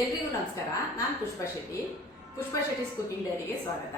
ಎಲ್ರಿಗೂ ನಮಸ್ಕಾರ. ನಾನು ಪುಷ್ಪಾ ಶೆಟ್ಟಿ ಕುಕಿಂಗ್ ಡೈರಿಗೆ ಸ್ವಾಗತ.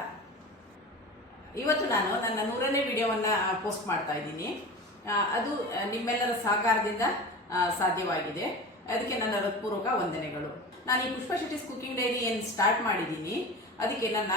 ಇವತ್ತು ನಾನು ನನ್ನ 100ನೇ ವಿಡಿಯೋವನ್ನು ಪೋಸ್ಟ್ ಮಾಡ್ತಾ ಇದ್ದೀನಿ. ಅದು ನಿಮ್ಮೆಲ್ಲರ ಸಹಕಾರದಿಂದ ಸಾಧ್ಯವಾಗಿದೆ. ಅದಕ್ಕೆ ನನ್ನ ಹೃತ್ಪೂರ್ವಕ ವಂದನೆಗಳು. ನಾನು ಈ ಪುಷ್ಪಾ ಶೆಟ್ಟಿ ಕುಕಿಂಗ್ ಡೈರಿ ಏನು ಸ್ಟಾರ್ಟ್ ಮಾಡಿದ್ದೀನಿ, ಅದಕ್ಕೆ ನನ್ನ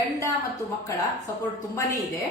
ಗಂಡ ಮತ್ತು ಮಕ್ಕಳ ಸಪೋರ್ಟ್ ತುಂಬಾನೇ ಇದೆ.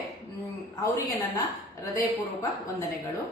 ಅವರಿಗೆ ನನ್ನ ಹೃದಯಪೂರ್ವಕ ವಂದನೆಗಳು.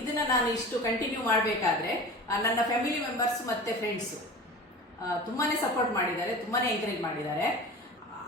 ಇದನ್ನ ನಾನು ಇಷ್ಟು ಕಂಟಿನ್ಯೂ ಮಾಡಬೇಕಾದ್ರೆ ನನ್ನ ಫ್ಯಾಮಿಲಿ ಮೆಂಬರ್ಸ್ ಮತ್ತೆ ಫ್ರೆಂಡ್ಸ್ ತುಂಬಾನೇ ಸಪೋರ್ಟ್ ಮಾಡಿದ್ದಾರೆ, ತುಂಬಾನೇ ಎಂಕರೇಜ್ ಮಾಡಿದ್ದಾರೆ.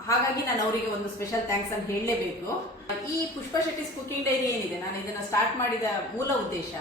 ಹಾಗಾಗಿ ನಾನು ಅವರಿಗೆ ಒಂದು ಸ್ಪೆಷಲ್ ಥ್ಯಾಂಕ್ಸ್ ಅಂತ ಹೇಳಲೇಬೇಕು. ಈ ಪುಷ್ಪಾ ಶೆಟ್ಟಿ ಕುಕಿಂಗ್ ಡೈರಿ ಏನಿದೆ, ನಾನು ಇದನ್ನ ಸ್ಟಾರ್ಟ್ ಮಾಡಿದ ಮೂಲ ಉದ್ದೇಶ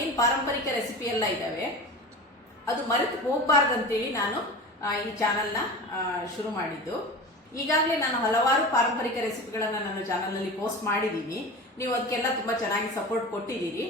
ಏನ್ ಪಾರಂಪರಿಕ ರೆಸಿಪಿ ಎಲ್ಲ ಇದ್ದಾವೆ ಅದು ಮರೆತು ಹೋಗಬಾರ್ದಂತೇಳಿ ನಾನು ಈ ಚಾನಲ್ನ ಶುರು ಮಾಡಿದ್ದು. ಈಗಾಗಲೇ ನಾನು ಹಲವಾರು ಪಾರಂಪರಿಕ ರೆಸಿಪಿಗಳನ್ನು ನನ್ನ ಚಾನಲ್ನಲ್ಲಿ ಪೋಸ್ಟ್ ಮಾಡಿದ್ದೀನಿ. ನೀವು ಅದಕ್ಕೆಲ್ಲ ತುಂಬ ಚೆನ್ನಾಗಿ ಸಪೋರ್ಟ್ ಕೊಟ್ಟಿದ್ದೀರಿ.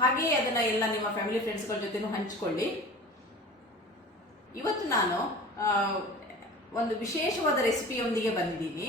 ಹಾಗೆಯೇ ಅದನ್ನು ಎಲ್ಲ ನಿಮ್ಮ ಫ್ಯಾಮಿಲಿ ಫ್ರೆಂಡ್ಸ್ಗಳ ಜೊತೆನೂ ಹಂಚಿಕೊಳ್ಳಿ. ಇವತ್ತು ನಾನು ಒಂದು ವಿಶೇಷವಾದ ರೆಸಿಪಿಯೊಂದಿಗೆ ಬಂದಿದ್ದೀನಿ.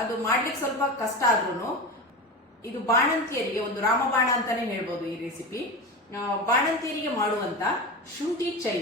ಅದು ಮಾಡ್ಲಿಕ್ಕೆ ಸ್ವಲ್ಪ ಕಷ್ಟ ಆದ್ರೂ ಇದು ಬಾಣಂತಿಯರಿಗೆ ಒಂದು ರಾಮಬಾಣ ಅಂತಾನೆ ಹೇಳ್ಬೋದು. ಈ ರೆಸಿಪಿ ಬಾಣಂತಿಯರಿಗೆ ಮಾಡುವಂತ ಶುಂಠಿ ಚೈ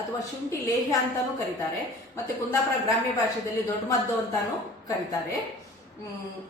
ಅಥವಾ ಶುಂಠಿ ಲೇಹ್ಯ ಅಂತಾನೂ ಕರೀತಾರೆ, ಮತ್ತೆ ಕುಂದಾಪುರ ಗ್ರಾಮ್ಯ ಭಾಷೆಯಲ್ಲಿ ದೊಡ್ಡ ಮದ್ದು ಅಂತಾನೂ ಕರೀತಾರೆ.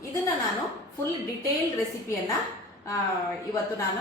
ಇದನ್ನ ನಾನು ಫುಲ್ ಡಿಟೇಲ್ ರೆಸಿಪಿಯನ್ನ ಇವತ್ತು ನಾನು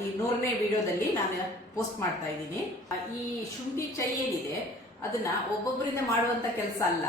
ಈ 100ನೇ ವಿಡಿಯೋದಲ್ಲಿ ನಾನು ಪೋಸ್ಟ್ ಮಾಡ್ತಾ ಇದ್ದೀನಿ. ಈ ಶುಂಠಿ ಚೈ ಏನಿದೆ ಅದನ್ನ ಒಬ್ಬೊಬ್ಬರಿಂದ ಮಾಡುವಂತ ಕೆಲಸ ಅಲ್ಲ.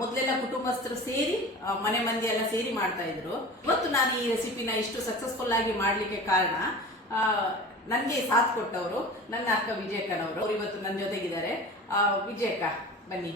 ಮೊದಲೆಲ್ಲ ಕುಟುಂಬಸ್ಥರು ಸೇರಿ ಮನೆ ಮಂದಿ ಎಲ್ಲ ಸೇರಿ ಮಾಡ್ತಾ ಇದ್ರು. ಇವತ್ತು ನಾನು ಈ ರೆಸಿಪಿನ ಇಷ್ಟು ಸಕ್ಸಸ್ಫುಲ್ ಆಗಿ ಮಾಡ್ಲಿಕ್ಕೆ ಕಾರಣ ನನಗೆ ಸಾಥ್ ಕೊಟ್ಟವರು ನನ್ನ ಅಕ್ಕ ವಿಜಯಕ್ಕನವರು. ಅವರು ಇವತ್ತು ನನ್ನ ಜೊತೆಗಿದ್ದಾರೆ. ವಿಜಯಕ್ಕ, ಬನ್ನಿ.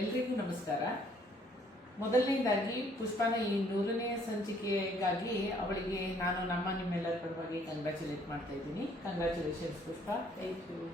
ಎಲ್ರಿಗೂ ನಮಸ್ಕಾರ. ಮೊದಲನೇದಾಗಿ ಪುಷ್ಪನ ಈ 100ನೇ ಸಂಚಿಕೆಗಾಗಿ ಅವಳಿಗೆ ನಾನು ನಿಮ್ಮೆಲ್ಲರ ಪರವಾಗಿ ಕಂಗ್ರ್ಯಾಚುಲೇಟ್ ಮಾಡ್ತಾ ಇದ್ದೀನಿ. ಕಂಗ್ರ್ಯಾಚುಲೇಷನ್ಸ್ ಪುಷ್ಪ. Thank you.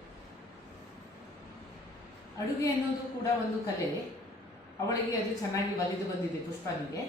ಅಡುಗೆ ಅನ್ನೋದು ಕೂಡ ಒಂದು ಕಲೆ. ಅವಳಿಗೆ ಅದು ಚೆನ್ನಾಗಿ ಒಲಿದು ಬಂದಿದೆ ಪುಷ್ಪನಿಗೆ.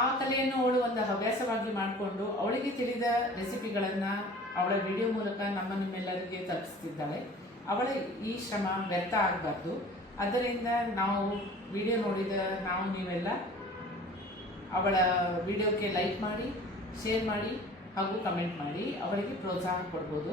ಆ ಕಲೆಯನ್ನು ಅವಳು ಒಂದು ಹವ್ಯಾಸವಾಗಿ ಮಾಡಿಕೊಂಡು ಅವಳಿಗೆ ತಿಳಿದ ರೆಸಿಪಿಗಳನ್ನು ಅವಳ ವಿಡಿಯೋ ಮೂಲಕ ನಿಮ್ಮೆಲ್ಲರಿಗೆ ತಲುಪಿಸ್ತಿದ್ದಾಳೆ. ಅವಳ ಈ ಶ್ರಮ ವ್ಯರ್ಥ ಆಗಬಾರ್ದು. ಅದರಿಂದ ನಾವು ವಿಡಿಯೋ ನೋಡಿದ ನೀವೆಲ್ಲ ಅವಳ ವಿಡಿಯೋಕ್ಕೆ ಲೈಕ್ ಮಾಡಿ, ಶೇರ್ ಮಾಡಿ ಹಾಗೂ ಕಮೆಂಟ್ ಮಾಡಿ ಅವಳಿಗೆ ಪ್ರೋತ್ಸಾಹ ಕೊಡ್ಬೋದು.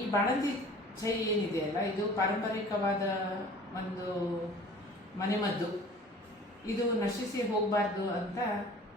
ಈ ಬಾಣಂತಿ ಚೈ ಏನಿದೆಯಲ್ಲ, ಇದು ಪಾರಂಪರಿಕವಾದ ಒಂದು ಮನೆಮದ್ದು. ಇದು ನಶಿಸಿ ಹೋಗಬಾರ್ದು ಅಂತ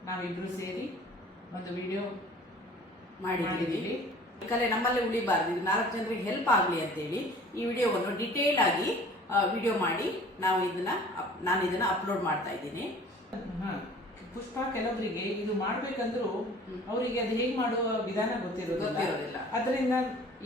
ನಾವಿಬ್ರು ಸೇರಿ ಒಂದು ವಿಡಿಯೋ ಮಾಡಿದ್ದೀವಿ. ಕಲೆ ನಮ್ಮಲ್ಲೇ ಉಳಿಬಾರ್ದು, ಇದು 4 ಜನರಿಗೆ ಹೆಲ್ಪ್ ಆಗಲಿ ಅಂತೇಳಿ ಈ ವಿಡಿಯೋವನ್ನು ಡಿಟೇಲ್ ಆಗಿ ವಿಡಿಯೋ ಮಾಡಿ ನಾನು ಇದನ್ನ ಅಪ್ಲೋಡ್ ಮಾಡ್ತಾ ಇದ್ದೀನಿ. ಪುಷ್ಪ ಕೆಲವರಿಗೆ ಇದು ಮಾಡ್ಬೇಕಂದ್ರೂ ಅವರಿಗೆ ಅದು ಹೇಗೆ ಮಾಡುವ ವಿಧಾನ ಗೊತ್ತಿರೋದಿಲ್ಲ. ಅದರಿಂದ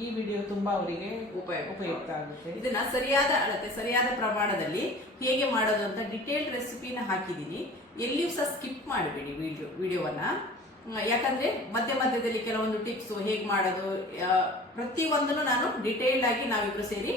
ಈ ವಿಡಿಯೋ ತುಂಬಾ ಅವರಿಗೆ ಉಪಯುಕ್ತ ಆಗುತ್ತೆ. ಇದನ್ನ ಸರಿಯಾದ ಅಳತೆ, ಸರಿಯಾದ ಪ್ರಮಾಣದಲ್ಲಿ ಹೇಗೆ ಮಾಡೋದು ಅಂತ ಡಿಟೇಲ್ಡ್ ರೆಸಿಪಿನ ಹಾಕಿದ್ದೀನಿ. ಎಲ್ಲಿಯೂ ಸಹ ಸ್ಕಿಪ್ ಮಾಡಬೇಡಿ ವಿಡಿಯೋವನ್ನ. ಯಾಕಂದ್ರೆ ಮಧ್ಯದಲ್ಲಿ ಕೆಲವೊಂದು ಟಿಪ್ಸ್ ಹೇಗೆ ಮಾಡೋದು ಪ್ರತಿಯೊಂದನ್ನು ನಾನು ಡಿಟೇಲ್ಡ್ ಆಗಿ ನಾವಿಬ್ರು ಸೇರಿ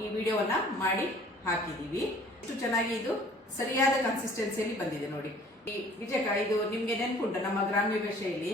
ಈ ವಿಡಿಯೋವನ್ನ ಮಾಡಿ ಹಾಕಿದೀವಿ. ಎಷ್ಟು ಚೆನ್ನಾಗಿ ಇದು ಸರಿಯಾದ ಕನ್ಸಿಸ್ಟೆನ್ಸಿಯಲ್ಲಿ ಬಂದಿದೆ ನೋಡಿ. ಈ ವಿಜಯಕ, ಇದು ನಿಮ್ಗೆ ನೆನ್ಪುಂಟ ನಮ್ಮ ಗ್ರಾಮ್ಯ ಭಾಷೆಯಲ್ಲಿ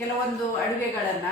ಕೆಲವೊಂದು ಅಡುಗೆಗಳನ್ನ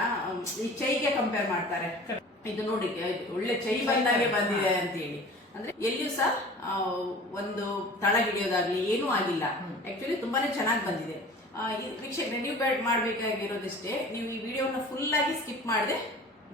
ಈ ಚೈಗೆ ಕಂಪೇರ್ ಮಾಡ್ತಾರೆ. ಇದು ನೋಡಿ ಒಳ್ಳೆ ಚೈ ಬಂದಾಗೆ ಬಂದಿದೆ ಅಂತ ಹೇಳಿ. ಅಂದ್ರೆ ಎಲ್ಲಿಯೂ ಸಹ ಒಂದು ತಳ ಹಿಡಿಯೋದಾಗ್ಲಿ ಏನೂ ಆಗಿಲ್ಲ. ಆಕ್ಚುಲಿ ತುಂಬಾನೇ ಚೆನ್ನಾಗಿ ಬಂದಿದೆ. ವೀಕ್ಷಕರೇ, ನೀವು ಮಾಡ್ಬೇಕಾಗಿರೋದಿಷ್ಟೇ, ನೀವು ಈ ವಿಡಿಯೋನ ಫುಲ್ ಆಗಿ ಸ್ಕಿಪ್ ಮಾಡದೆ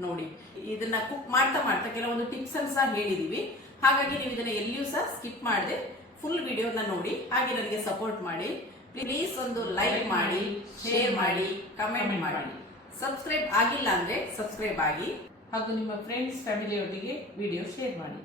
ನೋಡಿ. ಇದನ್ನ ಕುಕ್ ಮಾಡ್ತಾ ಕೆಲವೊಂದು ಟಿಪ್ಸ್ ಅನ್ನು ಸಹ ಹೇಳಿದೀವಿ. ಹಾಗಾಗಿ ನೀವು ಇದನ್ನ ಎಲ್ಲಿಯೂ ಸಹ ಸ್ಕಿಪ್ ಮಾಡದೆ ಫುಲ್ ವಿಡಿಯೋನ ನೋಡಿ. ಹಾಗೆ ನನಗೆ ಸಪೋರ್ಟ್ ಮಾಡಿ. ಪ್ಲೀಸ್ ಒಂದು ಲೈಕ್ ಮಾಡಿ, ಶೇರ್ ಮಾಡಿ, ಕಮೆಂಟ್ ಮಾಡಿ. ಸಬ್ಸ್ಕ್ರೈಬ್ ಆಗಿಲ್ಲ ಅಂದ್ರೆ ಸಬ್ಸ್ಕ್ರೈಬ್ ಆಗಿ ಹಾಗೂ ನಿಮ್ಮ ಫ್ರೆಂಡ್ಸ್ ಫ್ಯಾಮಿಲಿಯೊಟ್ಟಿಗೆ ವಿಡಿಯೋ ಶೇರ್ ಮಾಡಿ.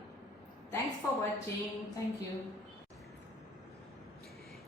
Thanks for watching. Thank you.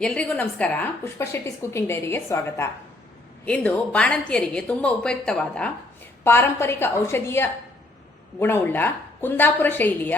ಎಲ್ರಿಗೂ ನಮಸ್ಕಾರ. ಪುಷ್ಪಾ ಶೆಟ್ಟಿ ಕುಕಿಂಗ್ ಡೈರಿಗೆ ಸ್ವಾಗತ. ಇಂದು ಬಾಣಂತಿಯರಿಗೆ ತುಂಬಾ ಉಪಯುಕ್ತವಾದ ಪಾರಂಪರಿಕ ಔಷಧೀಯ ಗುಣವುಳ್ಳ ಕುಂದಾಪುರ ಶೈಲಿಯ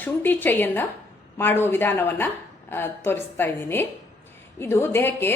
ಶುಂಠಿ ಚೈಯನ್ನು ಮಾಡುವ ವಿಧಾನವನ್ನು ತೋರಿಸ್ತಾ ಇದ್ದೀನಿ. ಇದು ದೇಹಕ್ಕೆ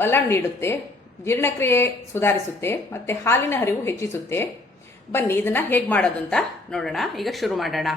ಬಲ ನೀಡುತ್ತೆ, ಜೀರ್ಣಕ್ರಿಯೆ ಸುಧಾರಿಸುತ್ತೆ, ಮತ್ತು ಹಾಲಿನ ಹರಿವು ಹೆಚ್ಚಿಸುತ್ತೆ. ಬನ್ನಿ ಇದನ್ನು ಹೇಗೆ ಮಾಡೋದು ಅಂತ ನೋಡೋಣ. ಈಗ ಶುರು ಮಾಡೋಣ.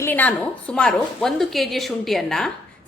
ಇಲ್ಲಿ ನಾನು ಸುಮಾರು 1 kg ಶುಂಠಿಯನ್ನು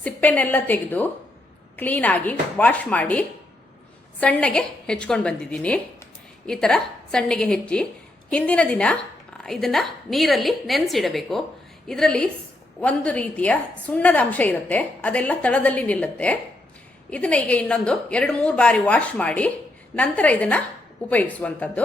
ಸಿಪ್ಪೆನೆಲ್ಲ ತೆಗೆದು ಕ್ಲೀನಾಗಿ ವಾಶ್ ಮಾಡಿ ಸಣ್ಣಗೆ ಹೆಚ್ಕೊಂಡು ಬಂದಿದ್ದೀನಿ. ಈ ಥರ ಸಣ್ಣಗೆ ಹೆಚ್ಚಿ ಹಿಂದಿನ ದಿನ ಇದನ್ನು ನೀರಲ್ಲಿ ನೆನೆಸಿಡಬೇಕು. ಇದರಲ್ಲಿ ಒಂದು ರೀತಿಯ ಸುಣ್ಣದ ಅಂಶ ಇರುತ್ತೆ, ಅದೆಲ್ಲ ತಳದಲ್ಲಿ ನಿಲ್ಲುತ್ತೆ. ಇದನ್ನ ಈಗ ಇನ್ನೊಂದು 2-3 ಬಾರಿ ವಾಶ್ ಮಾಡಿ ನಂತರ ಇದನ್ನ ಉಪಯೋಗಿಸುವಂಥದ್ದು.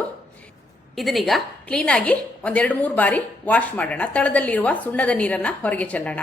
ಇದನ್ನೀಗ ಕ್ಲೀನಾಗಿ ಒಂದೆರಡು ಮೂರು ಬಾರಿ ವಾಶ್ ಮಾಡೋಣ. ತಳದಲ್ಲಿರುವ ಸುಣ್ಣದ ನೀರನ್ನು ಹೊರಗೆ ಚೆಲ್ಲೋಣ.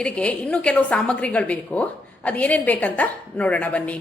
ಇದಕ್ಕೆ ಇನ್ನೂ ಕೆಲವು ಸಾಮಗ್ರಿಗಳು ಬೇಕು. ಅದು ಏನೇನು ಬೇಕಂತ ನೋಡೋಣ ಬನ್ನಿ.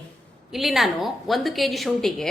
ಇಲ್ಲಿ ನಾನು 1 kg ಶುಂಠಿಗೆ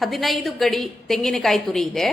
15 ಗಡಿ ತೆಂಗಿನಕಾಯಿ ತುರಿ ಇದೆ,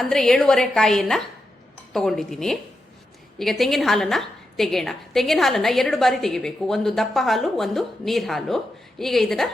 ಅಂದರೆ 7.5 ಕಾಯಿಯನ್ನು ತಗೊಂಡಿದ್ದೀನಿ. ಈಗ ತೆಂಗಿನ ಹಾಲನ್ನು ತೆಗೆಯೋಣ. ತೆಂಗಿನ ಹಾಲನ್ನು 2 ಬಾರಿ ತೆಗಿಬೇಕು, ಒಂದು ದಪ್ಪ ಹಾಲು, ಒಂದು ನೀರು ಹಾಲು. ಈಗ ಇದನ್ನು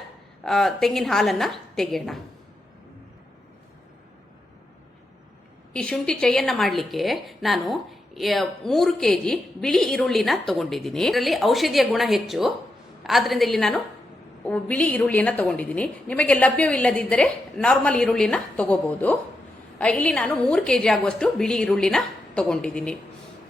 ತೆಂಗಿನ ಹಾಲನ್ನು ತೆಗೆಯೋಣ. ಈ ಶುಂಠಿ ಚೈಯನ್ನು ಮಾಡಲಿಕ್ಕೆ ನಾನು 3 kg ಬಿಳಿ ಈರುಳ್ಳಿನ ತಗೊಂಡಿದ್ದೀನಿ. ಇದರಲ್ಲಿ ಔಷಧಿಯ ಗುಣ ಹೆಚ್ಚು, ಆದ್ದರಿಂದ ಇಲ್ಲಿ ನಾನು ಬಿಳಿ ಈರುಳ್ಳಿಯನ್ನು ತಗೊಂಡಿದ್ದೀನಿ. ನಿಮಗೆ ಲಭ್ಯವಿಲ್ಲದಿದ್ದರೆ ನಾರ್ಮಲ್ ಈರುಳ್ಳಿನ ತಗೋಬಹುದು. ಇಲ್ಲಿ ನಾನು 3 kg ಆಗುವಷ್ಟು ಬಿಳಿ ಈರುಳ್ಳಿನ ತಗೊಂಡಿದ್ದೀನಿ.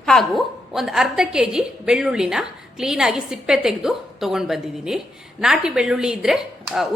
ಹಾಗೂ ಒಂದು ಅರ್ಧ kg ಬೆಳ್ಳುಳ್ಳಿನ ಕ್ಲೀನಾಗಿ ಸಿಪ್ಪೆ ತೆಗೆದು ತಗೊಂಡು ಬಂದಿದ್ದೀನಿ. ನಾಟಿ ಬೆಳ್ಳುಳ್ಳಿ ಇದ್ದರೆ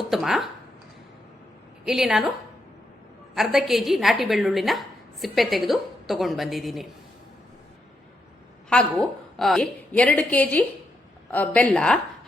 ಉತ್ತಮ. ಇಲ್ಲಿ ನಾನು ಅರ್ಧ kg ನಾಟಿ ಬೆಳ್ಳುಳ್ಳಿನ ಸಿಪ್ಪೆ ತೆಗೆದು ತಗೊಂಡು ಬಂದಿದ್ದೀನಿ. ಹಾಗೂ 2 kg ಬೆಲ್ಲ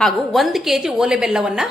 ಹಾಗೂ 1 kg ಓಲೆ ಬೆಲ್ಲವನ್ನು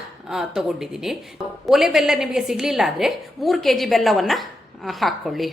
ತಗೊಂಡಿದ್ದೀನಿ. ಓಲೆ ಬೆಲ್ಲ ನಿಮಗೆ ಸಿಗಲಿಲ್ಲ ಆದರೆ 3 kg ಬೆಲ್ಲವನ್ನು ಹಾಕ್ಕೊಳ್ಳಿ.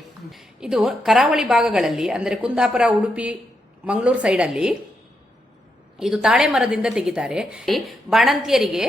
ಇದು ಕರಾವಳಿ ಭಾಗಗಳಲ್ಲಿ ಅಂದರೆ ಕುಂದಾಪುರ, ಉಡುಪಿ, ಮಂಗಳೂರು ಸೈಡಲ್ಲಿ ಇದು ತಾಳೆ ಮರದಿಂದ ತೆಗಿತಾರೆ. ಬಾಣಂತಿಯರಿಗೆ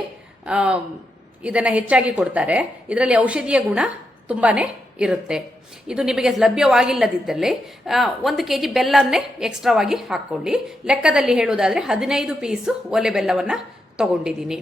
ಇದನ್ನು ಹೆಚ್ಚಾಗಿ ಕೊಡ್ತಾರೆ. ಇದರಲ್ಲಿ ಔಷಧೀಯ ಗುಣ ತುಂಬಾ ಇರುತ್ತೆ. ಇದು ನಿಮಗೆ ಲಭ್ಯವಾಗಿಲ್ಲದಿದ್ದಲ್ಲಿ 1 kg ಬೆಲ್ಲನ್ನೇ ಎಕ್ಸ್ಟ್ರಾವಾಗಿ ಹಾಕ್ಕೊಳ್ಳಿ. ಲೆಕ್ಕದಲ್ಲಿ ಹೇಳುವುದಾದರೆ 15 ಪೀಸು ಒಲೆ ಬೆಲ್ಲವನ್ನು ತಗೊಂಡಿದ್ದೀನಿ.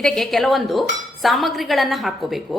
ಇದಕ್ಕೆ ಕೆಲವೊಂದು ಸಾಮಗ್ರಿಗಳನ್ನು ಹಾಕ್ಕೋಬೇಕು.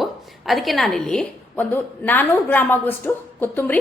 ಅದಕ್ಕೆ ನಾನಿಲ್ಲಿ ಒಂದು 400 ಗ್ರಾಮ್ ಆಗುವಷ್ಟು ಕೊತ್ತಂಬರಿ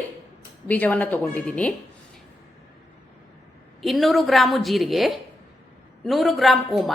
ಬೀಜವನ್ನು ತಗೊಂಡಿದ್ದೀನಿ, 200 ಗ್ರಾಮು ಜೀರಿಗೆ, 100 ಗ್ರಾಮ್ ಓಮ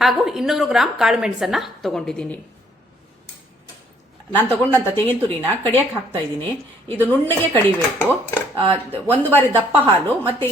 ಹಾಗೂ 200 ಗ್ರಾಮ್ ಕಾಳುಮೆಣಸನ್ನು ತಗೊಂಡಿದ್ದೀನಿ. ನಾನು ತಗೊಂಡಂಥ ತೆಂಗಿನ ತುರಿನ ಕಡಿಯಕ್ಕೆ ಹಾಕ್ತಾ ಇದ್ದೀನಿ. ಇದು ನುಣ್ಣಗೆ ಕಡಿಬೇಕು. 1 ಬಾರಿ ದಪ್ಪ ಹಾಲು ಮತ್ತು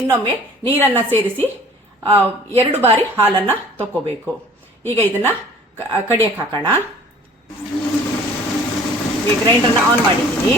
ಇನ್ನೊಮ್ಮೆ ನೀರನ್ನು ಸೇರಿಸಿ 2 ಬಾರಿ ಹಾಲನ್ನು ತಕ್ಕೋಬೇಕು. ಈಗ ಇದನ್ನು ಕಡಿಯಕ್ಕೆ ಹಾಕೋಣ. ಈ ಗ್ರೈಂಡರ್ನ ಆನ್ ಮಾಡಿದ್ದೀನಿ.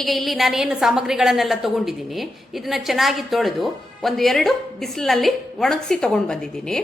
ಈಗ ಇಲ್ಲಿ ನಾನೇನು ಸಾಮಗ್ರಿಗಳನ್ನೆಲ್ಲ ತಗೊಂಡಿದ್ದೀನಿ ಇದನ್ನು ಚೆನ್ನಾಗಿ ತೊಳೆದು 1-2 ಬಿಸಿಲಿನಲ್ಲಿ ಒಣಗಿಸಿ ತಗೊಂಡು ಬಂದಿದ್ದೀನಿ.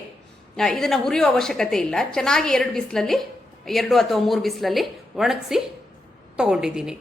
ಇದನ್ನು ಹುರಿಯುವ ಅವಶ್ಯಕತೆ ಇಲ್ಲ. ಚೆನ್ನಾಗಿ 2 ಬಿಸಿಲಲ್ಲಿ 2 ಅಥವಾ 3 ಬಿಸಿಲಲ್ಲಿ ಒಣಗಿಸಿ ತಗೊಂಡಿದ್ದೀನಿ.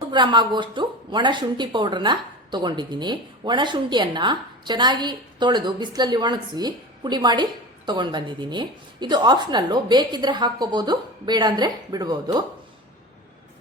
100 ಗ್ರಾಮ್ ಆಗುವಷ್ಟು ಒಣ ಶುಂಠಿ ಪೌಡ್ರನ್ನ ತಗೊಂಡಿದ್ದೀನಿ. ಒಣ ಶುಂಠಿಯನ್ನು ಚೆನ್ನಾಗಿ ತೊಳೆದು ಬಿಸಿಲಲ್ಲಿ ಒಣಗಿಸಿ ಪುಡಿ ಮಾಡಿ ತಗೊಂಡು ಬಂದಿದ್ದೀನಿ. ಇದು ಆಪ್ಷನಲ್ಲು, ಬೇಕಿದ್ರೆ ಹಾಕ್ಕೋಬೋದು, ಬೇಡ ಅಂದರೆ ಬಿಡ್ಬೋದು.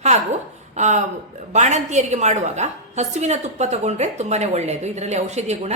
ಹಾಗೂ ಬಾಣಂತಿಯರಿಗೆ ಮಾಡುವಾಗ ಹಸುವಿನ ತುಪ್ಪ ತಗೊಂಡ್ರೆ ತುಂಬಾ ಒಳ್ಳೆಯದು. ಇದರಲ್ಲಿ ಔಷಧೀಯ ಗುಣ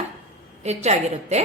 ಹೆಚ್ಚಾಗಿರುತ್ತೆ.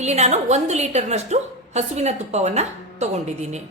ಇಲ್ಲಿ ನಾನು 1 ಲೀಟರ್ನಷ್ಟು ಹಸುವಿನ ತುಪ್ಪವನ್ನು ತಗೊಂಡಿದ್ದೀನಿ.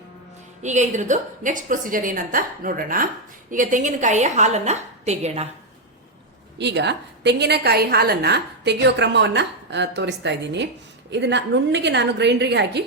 ಈಗ ಇದ್ರದ್ದು ನೆಕ್ಸ್ಟ್ ಪ್ರೊಸೀಜರ್ ಏನಂತ ನೋಡೋಣ. ಈಗ ತೆಂಗಿನಕಾಯಿಯ ಹಾಲನ್ನು ತೆಗೆಯೋಣ. ಈಗ ತೆಂಗಿನಕಾಯಿ ಹಾಲನ್ನು ತೆಗೆಯೋ ಕ್ರಮವನ್ನು ತೋರಿಸ್ತಾ ಇದ್ದೀನಿ. ಇದನ್ನು ನುಣ್ಣಗೆ ನಾನು ಗ್ರೈಂಡ್ರಿಗೆ ಹಾಕಿ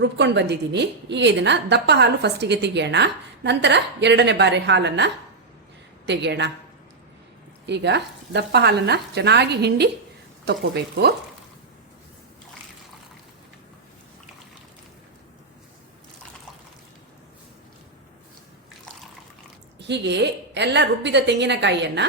ರುಬ್ಕೊಂಡು ಬಂದಿದ್ದೀನಿ. ಈಗ ಇದನ್ನು ದಪ್ಪ ಹಾಲು ಫಸ್ಟಿಗೆ ತೆಗೆಯೋಣ, ನಂತರ 2ನೇ ಬಾರಿ ಹಾಲನ್ನು ತೆಗೆಯೋಣ. ಈಗ ದಪ್ಪ ಹಾಲನ್ನು ಚೆನ್ನಾಗಿ ಹಿಂಡಿ ತಕ್ಕೋಬೇಕು. ಹೀಗೆ ಎಲ್ಲ ರುಬ್ಬಿದ ತೆಂಗಿನಕಾಯಿಯನ್ನು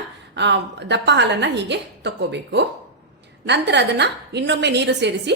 ದಪ್ಪ ಹಾಲನ್ನು ಹೀಗೆ ತಕ್ಕೋಬೇಕು. ನಂತರ ಅದನ್ನು ಇನ್ನೊಮ್ಮೆ ನೀರು ಸೇರಿಸಿ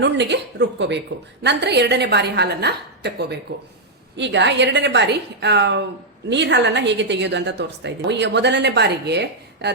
ನುಣ್ಣಗೆ ರುಬ್ಕೋಬೇಕು. ನಂತರ 2ನೇ ಬಾರಿ ಹಾಲನ್ನು ತಕ್ಕೋಬೇಕು. ಈಗ 2ನೇ ಬಾರಿ ನೀರು ಹಾಲನ್ನು ಹೇಗೆ ತೆಗೆಯೋದು ಅಂತ ತೋರಿಸ್ತಾ ಇದ್ದೀನಿ. ಈಗ 1ನೇ ಬಾರಿಗೆ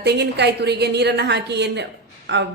ತೆಂಗಿನಕಾಯಿ ತುರಿಗೆ ನೀರನ್ನು ಹಾಕಿ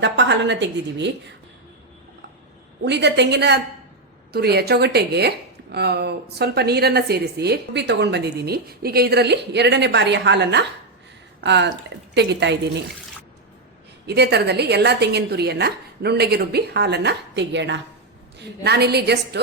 ದಪ್ಪ ಹಾಲನ್ನು ತೆಗೆದಿದ್ದೀವಿ. ಉಳಿದ ತೆಂಗಿನ ತುರಿಯ ಚೊಗಟೆಗೆ ಸ್ವಲ್ಪ ನೀರನ್ನು ಸೇರಿಸಿ ರುಬ್ಬಿ ತಗೊಂಡು ಬಂದಿದ್ದೀನಿ. ಈಗ ಇದರಲ್ಲಿ 2ನೇ ಬಾರಿಯ ಹಾಲನ್ನು ತೆಗಿತಾ ಇದ್ದೀನಿ. ಇದೇ ಥರದಲ್ಲಿ ಎಲ್ಲ ತೆಂಗಿನ ತುರಿಯನ್ನು ನುಣ್ಣಗೆ ರುಬ್ಬಿ ಹಾಲನ್ನು ತೆಗೆಯೋಣ. ನಾನಿಲ್ಲಿ ಜಸ್ಟ್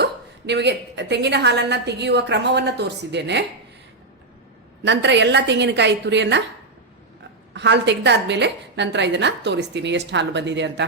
ನಿಮಗೆ ತೆಂಗಿನ ಹಾಲನ್ನು ತೆಗೆಯುವ ಕ್ರಮವನ್ನು ತೋರಿಸಿದ್ದೇನೆ. ನಂತರ ಎಲ್ಲ ತೆಂಗಿನಕಾಯಿ ತುರಿಯನ್ನು ಹಾಲು ತೆಗೆದಾದ್ಮೇಲೆ ನಂತರ ಇದನ್ನು ತೋರಿಸ್ತೀನಿ ಎಷ್ಟು ಹಾಲು ಬಂದಿದೆ ಅಂತ.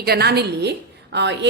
ಈಗ ನಾನಿಲ್ಲಿ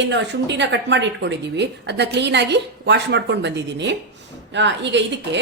ಏನು ಶುಂಠಿನ ಕಟ್ ಮಾಡಿ ಇಟ್ಕೊಂಡಿದ್ದೀವಿ ಅದನ್ನ ಕ್ಲೀನಾಗಿ ವಾಶ್ ಮಾಡ್ಕೊಂಡು ಬಂದಿದ್ದೀನಿ. ಈಗ ಇದಕ್ಕೆ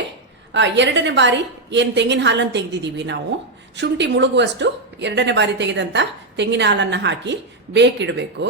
2ನೇ ಬಾರಿ ಏನು ತೆಂಗಿನ ಹಾಲನ್ನು ತೆಗೆದಿದ್ದೀವಿ ನಾವು, ಶುಂಠಿ ಮುಳುಗುವಷ್ಟು 2ನೇ ಬಾರಿ ತೆಗೆದಂಥ ತೆಂಗಿನ ಹಾಲನ್ನು ಹಾಕಿ ಬೇಕಿಡಬೇಕು.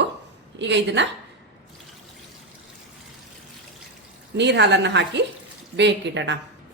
ಈಗ ಇದನ್ನ ನೀರು ಹಾಲನ್ನು ಹಾಕಿ ಬೇಕಿಡೋಣ.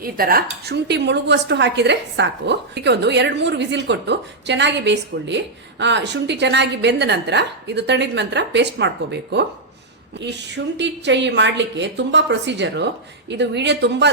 ಈ ತರ ಶುಂಠಿ ಮುಳುಗುವಷ್ಟು ಹಾಕಿದ್ರೆ ಸಾಕು. ಇದಕ್ಕೆ ಒಂದು 2-3 ವಿಸಿಲ್ ಕೊಟ್ಟು ಚೆನ್ನಾಗಿ ಬೇಯಿಸ್ಕೊಳ್ಳಿ. ಶುಂಠಿ ಚೆನ್ನಾಗಿ ಬೆಂದ ನಂತರ ಇದು ತಣಿದ ನಂತರ ಪೇಸ್ಟ್ ಮಾಡ್ಕೋಬೇಕು. ಈ ಶುಂಠಿ ಚೈ ಮಾಡ್ಲಿಕ್ಕೆ ತುಂಬಾ ಪ್ರೊಸೀಜರು. ಇದು ವಿಡಿಯೋ ತುಂಬಾ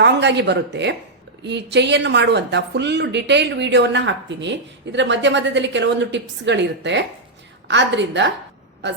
ಲಾಂಗ್ ಆಗಿ ಬರುತ್ತೆ. ಈ ಚೈಯನ್ನು ಮಾಡುವಂತ ಫುಲ್ ಡಿಟೇಲ್ಡ್ ವಿಡಿಯೋವನ್ನ ಹಾಕ್ತೀನಿ. ಇದರ ಮಧ್ಯದಲ್ಲಿ ಕೆಲವೊಂದು ಟಿಪ್ಸ್ಗಳಿರುತ್ತೆ. ಆದ್ರಿಂದ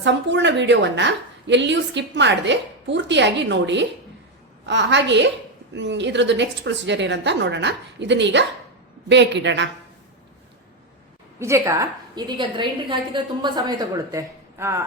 ಸಂಪೂರ್ಣ ವಿಡಿಯೋವನ್ನ ಎಲ್ಲಿಯೂ ಸ್ಕಿಪ್ ಮಾಡದೆ ಪೂರ್ತಿಯಾಗಿ ನೋಡಿ. ಹಾಗೆಯೇ ಇದ್ರದ್ದು ನೆಕ್ಸ್ಟ್ ಪ್ರೊಸೀಜರ್ ಏನಂತ ನೋಡೋಣ. ಇದನ್ನೀಗ ಬೇಕಿಡೋಣ. ವಿಜಯಕ, ಇದೀಗ ಗ್ರೈಂಡ್ರಿಗೆ ಹಾಕಿದ್ರೆ ತುಂಬಾ ಸಮಯ ತಗೊಳುತ್ತೆ.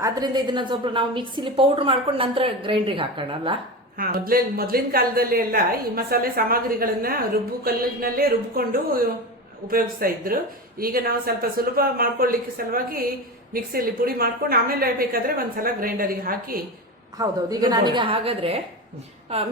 ಆದ್ರಿಂದ ಇದನ್ನ ಸ್ವಲ್ಪ ನಾವು ಮಿಕ್ಸಿಲಿ ಪೌಡರ್ ಮಾಡ್ಕೊಂಡು ನಂತರ ಗ್ರೈಂಡ್ರಿಗೆ ಹಾಕೋಣ ಅಲ್ಲ? ಮೊದ್ಲಿನ ಕಾಲದಲ್ಲಿ ಎಲ್ಲ ಈ ಮಸಾಲೆ ಸಾಮಗ್ರಿಗಳನ್ನ ರುಬ್ಬು ಕಲ್ಲಿನಲ್ಲೇ ರುಬ್ಕೊಂಡು ಉಪಯೋಗಿಸ್ತಾ ಇದ್ರು. ಈಗ ನಾವು ಸ್ವಲ್ಪ ಸುಲಭ ಮಾಡ್ಕೊಳ್ಳಿಕ್ಕೆ ಸಲುವಾಗಿ ಮಿಕ್ಸಿಯಲ್ಲಿ ಪುಡಿ ಮಾಡ್ಕೊಂಡು ಆಮೇಲೆ ಬೇಕಾದ್ರೆ ಒಂದ್ಸಲ ಗ್ರೈಂಡರ್ಗೆ ಹಾಕಿ. ಹೌದೌದು. ಈಗ ನಾನೀಗ ಹಾಗಾದ್ರೆ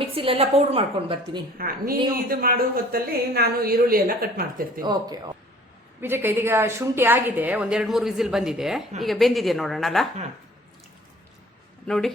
ಮಿಕ್ಸಿಲೆಲ್ಲ ಪೌಡರ್ ಮಾಡ್ಕೊಂಡು ಬರ್ತೀನಿ. ನೀವು ಇದು ಮಾಡುವ ಹೊತ್ತಲ್ಲಿ ನಾನು ಈರುಳ್ಳಿ ಎಲ್ಲ ಕಟ್ ಮಾಡ್ತಿರ್ತೀನಿ. ಓಕೆ ವಿಜಯಕ್ಕ, ಇದೀಗ ಶುಂಠಿ ಆಗಿದೆ, 1-2-3 ವಿಸಿಲ್ ಬಂದಿದೆ. ಈಗ ಬೆಂದಿದೆ ನೋಡೋಣ ಅಲ್ಲ? ನೋಡಿ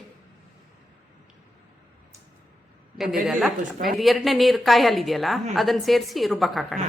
ಬೆಂದಿದೆ ಅಲ್ಲ? ಎರಡನೇ ನೀರು ಕಾಯಿ ಹಾಲಿದೆಯಲ್ಲ ಅದನ್ನ ಸೇರಿಸಿ ರುಬ್ಬಕ್ಕೆ ಹಾಕೋಣ.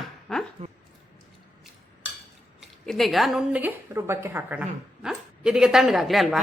ಇದನ್ನೀಗ ನುಣ್ಣಗೆ ರುಬ್ಬಕ್ಕೆ ಹಾಕೋಣ. ಇದೀಗ ತಣ್ಣಗಾಗ್ಲಿ ಅಲ್ವಾ?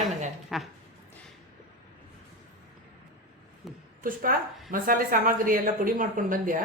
ಪುಷ್ಪ, ಮಸಾಲೆ ಸಾಮಗ್ರಿ ಎಲ್ಲ ಪುಡಿ ಮಾಡ್ಕೊಂಡು ಬಂದ್ಯಾ?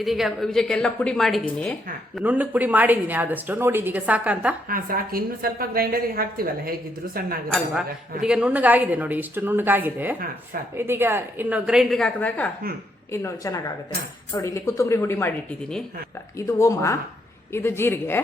ಇದೀಗ ವಿಜಯಕ್ಕೆಲ್ಲ ಪುಡಿ ಮಾಡಿದೀನಿ, ನುಣ್ಣಗೆ ಪುಡಿ ಮಾಡಿದೀನಿ ಆದಷ್ಟು. ನೋಡಿ ಇದೀಗ ಸಾಕಂತ? ಸಾಕು. ಇನ್ನು ಸ್ವಲ್ಪ ಗ್ರೈಂಡರ್ಗೆ ಹಾಕ್ತಿವಲ್ಲ, ಹೇಗಿದ್ರು ಸಣ್ಣ ಅಲ್ವಾ? ಇದೀಗ ನುಣ್ಣಗಾಗಿದೆ ನೋಡಿ, ಇಷ್ಟು ನುಣ್ಣಗಾಗಿದೆ. ಇದೀಗ ಇನ್ನು ಗ್ರೈಂಡರ್ಗೆ ಹಾಕಿದಾಗ ಇನ್ನು ಚೆನ್ನಾಗಾಗುತ್ತೆ. ನೋಡಿ ಇಲ್ಲಿ ಕೊತ್ತಂಬರಿ ಹುಡಿ ಮಾಡಿ ಇಟ್ಟಿದ್ದೀನಿ. ಇದು ಓಮ, ಇದು ಜೀರಿಗೆ,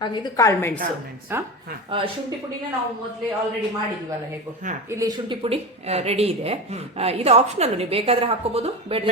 ಹಾಗೆ ಇದು ಕಾಳುಮೆಣಸು. ಶುಂಠಿ ಪುಡಿನ ನಾವು ಮೊದಲೇ ಆಲ್ರೆಡಿ ಮಾಡಿದೀವಲ್ಲ ಹೇಗೋ. ಇಲ್ಲಿ ಶುಂಠಿ ಪುಡಿ ರೆಡಿ ಇದೆ. ಇದು ಆಪ್ಷನಲ್, ನೀವು ಬೇಕಾದ್ರೆ ಹಾಕೋಬಹುದು, ಬೇಡ.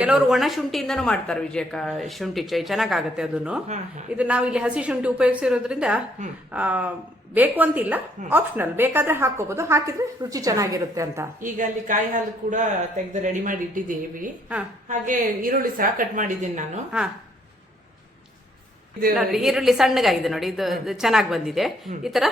ಕೆಲವರು ಒಣ ಶುಂಠಿಯಿಂದನೂ ಮಾಡ್ತಾರೆ ವಿಜಯಕ ಶುಂಠಿ ಚೈ, ಚೆನ್ನಾಗಾಗತ್ತೆ ಅದನ್ನು. ಇದು ನಾವು ಇಲ್ಲಿ ಹಸಿ ಶುಂಠಿ ಉಪಯೋಗಿಸಿರೋದ್ರಿಂದ ಬೇಕು ಅಂತಿಲ್ಲ, ಆಪ್ಷನಲ್, ಬೇಕಾದ್ರೆ ಹಾಕೋಬಹುದು, ಹಾಕಿದ್ರೆ ರುಚಿ ಚೆನ್ನಾಗಿರುತ್ತೆ ಅಂತ. ಈಗ ಅಲ್ಲಿ ಕಾಯಿ ಹಾಲು ಕೂಡ ತೆಗೆದು ರೆಡಿ ಮಾಡಿ ಇಟ್ಟಿದ್ದೀವಿ. ಹಾಗೆ ಈರುಳ್ಳಿ ಸಹ ಕಟ್ ಮಾಡಿದ್ದೀನಿ ನಾನು. ಈರುಳ್ಳಿ ಸಣ್ಣಗಾಗಿದೆ ನೋಡಿ, ಇದು ಚೆನ್ನಾಗಿ ಬಂದಿದೆ. ಈ ತರ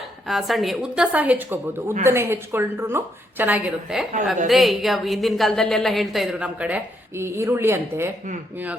ಸಣ್ಣಗೆ ಉದ್ದ ಸಹ ಹೆಚ್ಕೋಬಹುದು, ಉದ್ದನೆ ಹೆಚ್ಕೊಂಡ್ರು ಚೆನ್ನಾಗಿರುತ್ತೆ. ಅಂದ್ರೆ ಈಗ ಹಿಂದಿನ ಕಾಲದಲ್ಲೆಲ್ಲ ಹೇಳ್ತಾ ಇದ್ರು ನಮ್ ಕಡೆ, ಈ ಈರುಳ್ಳಿ ಅಂತೆ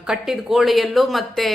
ಕಟ್ಟಿದ ಕೋಳಿಯಲ್ಲೂ ಮತ್ತೆ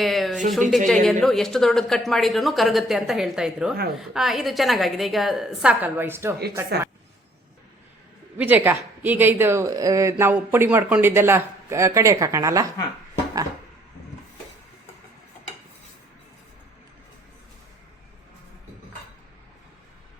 ಶುಂಠಿ ಚೈಯಲ್ಲೂ ಎಷ್ಟು ದೊಡ್ಡದು ಕಟ್ ಮಾಡಿದ್ರು ಕರಗುತ್ತೆ ಅಂತ ಹೇಳ್ತಾ ಇದ್ರು. ಇದು ಚೆನ್ನಾಗಾಗಿದೆ. ಈಗ ಸಾಕಲ್ವಾ ಇಷ್ಟು ಕಟ್ ಮಾಡಿ? ವಿಜಯಕ, ಈಗ ಇದು ನಾವು ಪುಡಿ ಮಾಡ್ಕೊಂಡಿದ್ದೆಲ್ಲ ಕಡಿಯಕ್ ಹಾಕೋಣಲ್ಲ?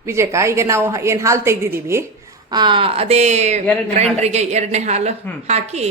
ವಿಜಯಕ, ಈಗ ನಾವು ಏನ್ ಹಾಲು ತೆಗ್ದಿದೀವಿ ಅದೇ ಗ್ರೈಂಡರ್ಗೆ ಎರಡನೇ ಹಾಲು ಹಾಕಿ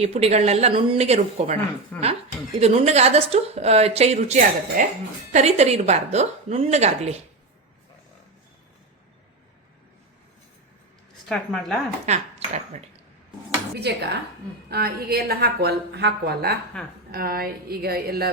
ಈ ಪುಡಿಗಳನ್ನೆಲ್ಲ ನುಣ್ಣಗೆ ರುಬ್ಕೊಬೇಡ. ಇದು ನುಣ್ಣಗಾದಷ್ಟು ಚೈ ರುಚಿ ಆಗತ್ತೆ. ತರಿ ತರಿ ಇರಬಾರ್ದು, ನುಣ್ಣಗಾಗ್ಲಿ. ಸ್ಟಾರ್ಟ್ ಮಾಡ್ಲಾ? ಸ್ಟಾರ್ಟ್ ಮಾಡಿ ವಿಜಯಕ. ಈಗ ಎಲ್ಲ ಹಾಕುವಲ್ಲ, ಈಗ ಎಲ್ಲ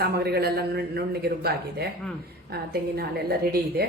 ಸಾಮಗ್ರಿಗಳೆಲ್ಲ ನುಣ್ಣಗೆ ರುಬ್ಬಾಗಿದೆ. ತೆಂಗಿನ ಹಾಲೆಲ್ಲ ರೆಡಿ ಇದೆ.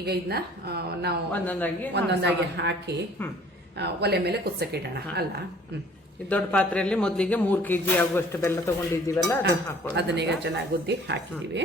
ಈಗ ಇದನ್ನ ನಾವು ಒಂದೊಂದಾಗಿ ಹಾಕಿ ಒಲೆ ಮೇಲೆ ಕುದಿಸಕ್ಕಿಡೋಣ ಅಲ್ಲ? ದೊಡ್ಡ ಪಾತ್ರೆಯಲ್ಲಿ ಮೊದಲಿಗೆ 3 kg ಆಗುವಷ್ಟು ಬೆಲ್ಲ ತಗೊಂಡಿದ್ದೀವಲ್ಲ ಅದನ್ನೀಗ ಚೆನ್ನಾಗಿ ಗುದ್ದಿ ಹಾಕಿದೀವಿ.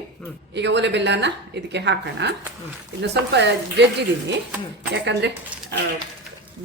ಈಗ ಒಲೆ ಬೆಲ್ಲನ ಇದಕ್ಕೆ ಹಾಕೋಣ. ಇನ್ನು ಸ್ವಲ್ಪ ಜಜ್ಜಿದೀನಿ, ಯಾಕಂದ್ರೆ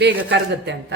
ಬೇಗ ಕರಗುತ್ತೆ ಅಂತ.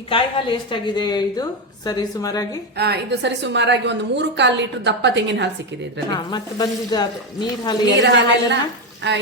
ಈ ಕಾಯಿ ಹಾಲು ಎಷ್ಟಾಗಿದೆ? ಇದು ಸರಿ ಸುಮಾರಾಗಿ ಇದು ಸರಿ ಸುಮಾರಾಗಿ ಒಂದು 3-4 ಲೀಟರ್ ದಪ್ಪ ತೆಂಗಿನ ಹಾಲು ಸಿಕ್ಕಿದೆ ಇದ್ರಲ್ಲಿ. ಮತ್ತೆ ಬಂದಿದ್ದ ನೀರ್ ಹಾಲೆಲ್ಲ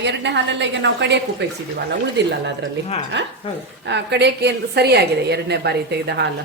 ಎರಡನೇ ಹಾಲೆಲ್ಲ ಈಗ ನಾವು ಕಡಿಯಕ್ಕೆ ಉಪಯೋಗಿಸಿದೀವಲ್ಲ, ಉಳಿದಿಲ್ಲಲ್ಲ ಅದರಲ್ಲಿ. ಕಡಿಯಕ್ಕೆ ಸರಿಯಾಗಿದೆ ಎರಡನೇ ಬಾರಿ ತೆಗೆದ ಹಾಲು.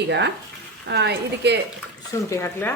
ಈಗ ಇದಕ್ಕೆ ಶುಂಠಿ ಹಾಕ್ಲಾ?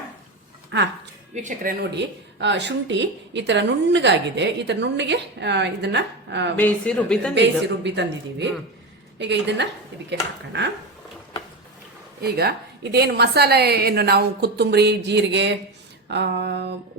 ವೀಕ್ಷಕರೇ ನೋಡಿ, ಶುಂಠಿ ಈ ತರ ನುಣ್ಣಗಾಗಿದೆ. ಈ ತರ ನುಣ್ಣಗೆ ಇದನ್ನ ಬೇಯಿಸಿ ರುಬ್ಬಿ ತಂದಿದ್ದೀವಿ. ಈಗ ಇದನ್ನ ಇದಕ್ಕೆ ಹಾಕೋಣ. ಈಗ ಇದೇನು ಮಸಾಲೆ ಏನು ನಾವು ಕೊತ್ತಂಬರಿ, ಜೀರಿಗೆ,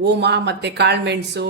ಓಮ ಮತ್ತೆ ಕಾಳುಮೆಣಸು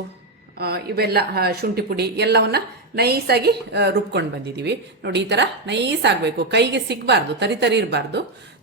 ಇವೆಲ್ಲ ಶುಂಠಿ ಪುಡಿ ಎಲ್ಲವನ್ನ ನೈಸಾಗಿ ರುಬ್ಕೊಂಡು ಬಂದಿದ್ದೀವಿ. ನೋಡಿ ಈ ತರ ನೈಸ್ ಆಗಬೇಕು, ಕೈಗೆ ಸಿಗಬಾರ್ದು, ತರಿ ತರಿ ಇರಬಾರ್ದು.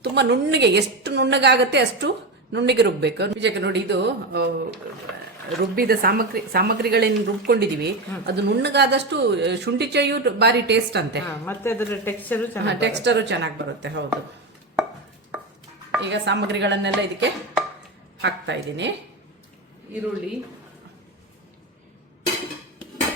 ತುಂಬಾ ನುಣ್ಣಗೆ, ಎಷ್ಟು ನುಣ್ಣಗಾಗತ್ತೆ ಅಷ್ಟು ನುಣ್ಣಗೆ ರುಬ್ಬೇಕು. ವಿಜಯಕ ನೋಡಿ, ಇದು ರುಬ್ಬಿದ ಸಾಮಗ್ರಿಗಳೇನು ರುಬ್ಕೊಂಡಿದೀವಿ ಅದು ನುಣ್ಣಗಾದಷ್ಟು ಶುಂಠಿ ಚೈಯು ಬಾರಿ ಟೇಸ್ಟ್ ಅಂತೆ, ಮತ್ತೆ ಅದರ ಟೆಕ್ಸ್ಚರು ಚೆನ್ನಾಗಿ ಬರುತ್ತೆ. ಹೌದು. ಈಗ ಸಾಮಗ್ರಿಗಳನ್ನೆಲ್ಲ ಇದಕ್ಕೆ ಹಾಕ್ತಾ ಇದ್ದೀನಿ.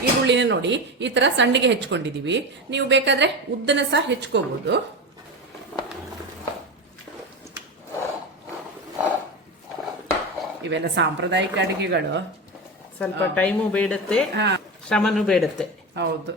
ಈರುಳ್ಳಿನ ನೋಡಿ ಈ ತರ ಸಣ್ಣಗೆ ಹೆಚ್ಕೊಂಡಿದೀವಿ. ನೀವು ಬೇಕಾದ್ರೆ ಉದ್ದನ ಸಹ ಹೆಚ್ಕೋಬಹುದು. ಇವೆಲ್ಲ ಸಾಂಪ್ರದಾಯಿಕ ಅಡಿಗೆಗಳು, ಸ್ವಲ್ಪ ಟೈಮು ಬೇಡುತ್ತೆ, ಶ್ರಮನೂ ಬೇಡುತ್ತೆ. ಹೌದು.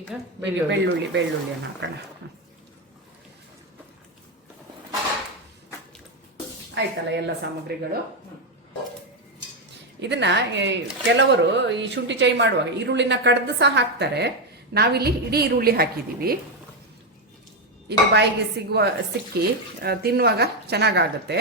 ಈಗ ಬೆಳ್ಳುಳ್ಳಿಯನ್ನು ಹಾಕೋಣ. ಆಯ್ತಲ್ಲ ಎಲ್ಲ ಸಾಮಗ್ರಿಗಳು. ಇದನ್ನ ಕೆಲವರು ಈ ಶುಂಠಿ ಚೈ ಮಾಡುವಾಗ ಈರುಳ್ಳಿನ ಕಡ್ದು ಸಹ ಹಾಕ್ತಾರೆ. ನಾವಿಲ್ಲಿ ಇಡೀ ಈರುಳ್ಳಿ ಹಾಕಿದೀವಿ. ಇದು ಬಾಯಿಗೆ ಸಿಕ್ಕಿ ತಿನ್ನುವಾಗ ಚೆನ್ನಾಗಾಗುತ್ತೆ.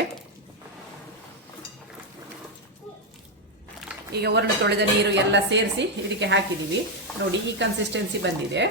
ಈಗ ಒರಳು ತೊಳೆದ ನೀರು ಎಲ್ಲ ಸೇರಿಸಿ ಇದಕ್ಕೆ ಹಾಕಿದೀವಿ. ನೋಡಿ ಈ ಕನ್ಸಿಸ್ಟೆನ್ಸಿ ಬಂದಿದೆ.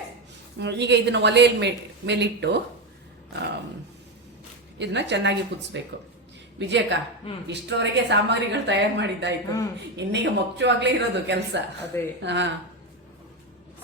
ಈಗ ಇದನ್ನ ಒಲೆಯಲ್ಲಿ ಮೇಲಿಟ್ಟು ಇದನ್ನ ಚೆನ್ನಾಗಿ ಕುದಿಸ್ಬೇಕು. ವಿಜಯಕ್ಕ, ಇಷ್ಟರವರೆಗೆ ಸಾಮಗ್ರಿಗಳು ತಯಾರು ಮಾಡಿದ್ದಾಯ್ತು, ಇನ್ನೀಗ ಮುಖ್ಯವಾಗ್ಲೇ ಇರೋದು ಕೆಲಸ. ಅದೇ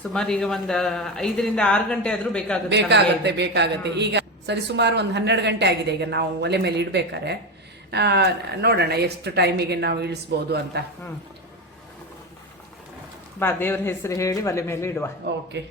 ಸುಮಾರು ಈಗ ಒಂದು 5 ರಿಂದ 6 ಗಂಟೆ ಆದ್ರೂ ಬೇಕಾಗತ್ತೆ. ಈಗ ಸರಿ ಸುಮಾರು ಒಂದು 12 ಗಂಟೆ ಆಗಿದೆ. ಈಗ ನಾವು ಒಲೆ ಮೇಲೆ ಇಡ್ಬೇಕಾರೆ ನೋಡೋಣ ಎಷ್ಟು ಟೈಮಿಗೆ ನಾವು ಇಳಿಸ್ಬೋದು ಅಂತ. ಬಾ, ದೇವ್ರ ಹೆಸರು ಹೇಳಿ ಒಲೆ ಮೇಲೆ ಇಡುವ. ಓಕೆ,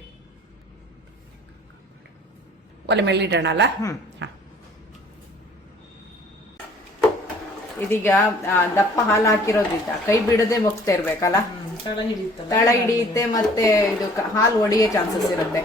ಒಲೆ ಮೇಲೆ ಇಡೋಣ ಅಲ್ಲ. ಇದೀಗ ದಪ್ಪ ಹಾಲು ಹಾಕಿರೋದ್ರಿಂದ ಕೈ ಬಿಡದೆ ಮುಗ್ತಾ ಇರ್ಬೇಕಲ್ಲ, ತಳ ಹಿಡಿಯುತ್ತೆ, ಮತ್ತೆ ಇದು ಹಾಲು ಒಡೆಯೋ ಚಾನ್ಸಸ್ ಇರುತ್ತೆ.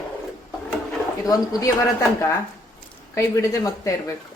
ಇದು ಒಂದು ಕುದಿಯ ಬರೋ ತನಕ ಕೈ ಬಿಡದೆ ಮಗ್ತಾ ಇರ್ಬೇಕು.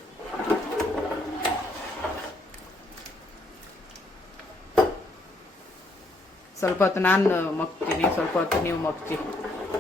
ಸ್ವಲ್ಪ ಹೊತ್ತು ನಾನು ಮಗ್ತೀನಿ, ಸ್ವಲ್ಪ ಹೊತ್ತು ನೀವು ಮಗ್ತಿ,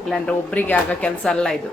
ಇಲ್ಲಾಂದ್ರೆ ಒಬ್ರಿಗೆ ಆಗ ಕೆಲಸ ಅಲ್ಲ ಇದು.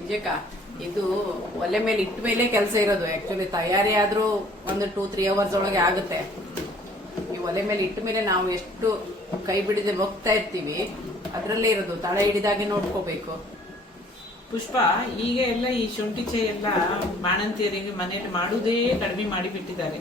ವಿಜಯಕ್ಕ, ಇದು ಒಲೆ ಮೇಲೆ ಇಟ್ಟ ಮೇಲೆ ಕೆಲಸ ಇರೋದು. ಆಕ್ಚುಲಿ ತಯಾರಿ ಆದ್ರೂ ಒಂದು 2-3 ಅವರ್ಸ್ ಒಳಗೆ ಆಗುತ್ತೆ. ಈ ಒಲೆ ಮೇಲೆ ಇಟ್ಟ ಮೇಲೆ ನಾವು ಎಷ್ಟು ಕೈ ಬಿಡದೆ ಹೋಗ್ತಾ ಇರ್ತೀವಿ, ಅದ್ರಲ್ಲೇ ಇರೋದು. ತಳ ಹಿಡಿದಾಗೆ ನೋಡ್ಕೋಬೇಕು. ಪುಷ್ಪ, ಈಗ ಎಲ್ಲ ಈ ಶುಂಠಿ ಚೈ ಎಲ್ಲ ಬಾಣಂತಿಯರಿಗೆ ಮನೇಲಿ ಮಾಡುವುದೇ ಕಡಿಮೆ ಮಾಡಿ ಬಿಟ್ಟಿದ್ದಾರೆ.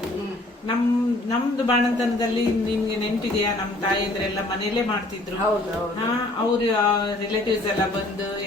ನಮ್ದು ಬಾಣಂತನದಲ್ಲಿ ನಿಮ್ಗೆ ನೆನಪಿದೆಯಾ, ನಮ್ ತಾಯಿದ್ರೆಲ್ಲ ಮನೆಯಲ್ಲೇ ಮಾಡ್ತಿದ್ರು. ಅವ್ರ ರಿಲೇಟಿವ್ಸ್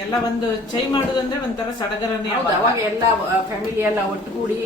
ಎಲ್ಲ ಬಂದು ಚೈ ಮಾಡುದಂದ್ರೆ ಒಂಥರ ಸಡಗರನೇ. ಅವಾಗ ಎಲ್ಲ ಫ್ಯಾಮಿಲಿ ಎಲ್ಲ ಒಟ್ಟುಗೂಡಿ,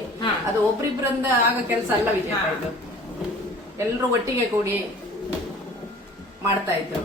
ಅದು ಒಬ್ರಿಬ್ರಿಂದ ಆಗ ಕೆಲಸ ಅಲ್ಲ ವಿಜಯ. ಎಲ್ಲರೂ ಒಟ್ಟಿಗೆ ಕೂಡಿ ಮಾಡ್ತಾ ಇದ್ರು.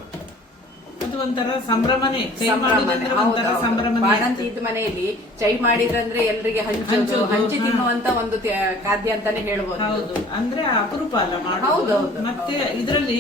ಅದು ಒಂಥರ ಸಂಭ್ರಮನೇ. ಚೈ ಮಾಡುದಂದ್ರೆ ಒಂಥರ ಸಂಭ್ರಮನೇ. ಬಾಣಂತಿದ್ದ ಮನೆಯಲ್ಲಿ ಚೈ ಮಾಡಿದ್ರಂದ್ರೆ ಎಲ್ರಿಗೆ ಹಂಚಿ ತಿನ್ನುವಂತ ಒಂದು ಖಾದ್ಯ ಅಂತಾನೆ ಹೇಳ್ಬೋದು. ಹೌದು, ಅಂದ್ರೆ ಅಪರೂಪ ಅಲ್ಲ ಮಾಡೋದು. ಮತ್ತೆ ಇದರಲ್ಲಿ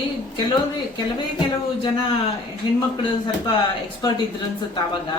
ಕೆಲವು ಜನ ಹೆಣ್ಮಕ್ಳು ಸ್ವಲ್ಪ ಎಕ್ಸ್ಪರ್ಟ್ ಇದ್ರು ಅನ್ಸುತ್ತೆ ಅವಾಗ.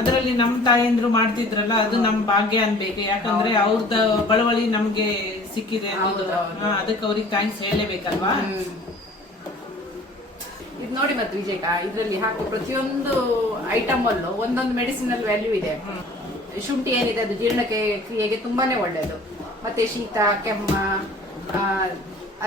ಅದರಲ್ಲಿ ನಮ್ ತಾಯಂದ್ರು ಮಾಡ್ತಿದ್ರಲ್ಲ, ಅದು ನಮ್ ಭಾಗ್ಯ ಅನ್ಬೇಕು. ಯಾಕಂದ್ರೆ ಅವ್ರದ ಬಳವಳಿ ನಮ್ಗೆ ಸಿಕ್ಕಿದೆ, ಅದಕ್ಕೆ ಅವ್ರಿಗೆ ಥ್ಯಾಂಕ್ಸ್ ಹೇಳಲೇಬೇಕಲ್ವಾ. ಇದು ನೋಡಿ ಮತ್ತೆ ವಿಜಯಕ, ಇದರಲ್ಲಿ ಹಾಕೋ ಪ್ರತಿಯೊಂದು ಐಟಮ್ ಅಲ್ಲೂ ಒಂದೊಂದು ಮೆಡಿಸಿನಲ್ ವ್ಯಾಲ್ಯೂ ಇದೆ. ಶುಂಠಿ ಏನಿದೆ ಅದು ಜೀರ್ಣಕ್ರಿಯೆಗೆ ತುಂಬಾನೇ ಒಳ್ಳೇದು. ಮತ್ತೆ ಶೀತ, ಕೆಮ್ಮ,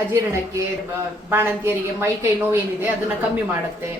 ಅಜೀರ್ಣಕ್ಕೆ, ಬಾಣಂತಿಯರಿಗೆ ಮೈ ಕೈ ನೋವು ಏನಿದೆ ಅದನ್ನ ಕಮ್ಮಿ ಮಾಡುತ್ತೆ.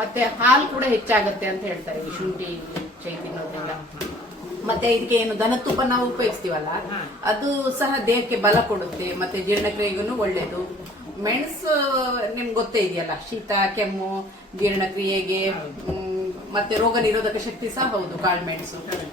ಮತ್ತೆ ಹಾಲು ಕೂಡ ಹೆಚ್ಚಾಗತ್ತೆ ಅಂತ ಹೇಳ್ತಾರೆ ಈ ಶುಂಠಿ ಚೈ ತಿನ್ನೋದ್ರಿಂದ. ಮತ್ತೆ ಇದಕ್ಕೆ ಏನು ದನತುಪ್ಪ ನಾವು ಉಪಯೋಗಿಸ್ತೀವಲ್ಲ, ಅದು ಸಹ ದೇಹಕ್ಕೆ ಬಲ ಕೊಡುತ್ತೆ, ಮತ್ತೆ ಜೀರ್ಣಕ್ರಿಯೆಗೂ ಒಳ್ಳೇದು. ಮೆಣಸು ನಿಮ್ಗೆ ಗೊತ್ತೇ ಇದೆಯಲ್ಲ, ಶೀತ, ಕೆಮ್ಮು, ಜೀರ್ಣಕ್ರಿಯೆಗೆ, ಮತ್ತೆ ರೋಗ ನಿರೋಧಕ ಶಕ್ತಿ ಸಹ ಹೌದು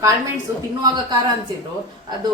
ಕಾಳ್ಮೆಣಸು ತಿನ್ನುವಾಗ ಖಾರ ಅನ್ಸಿದ್ರು ಅದು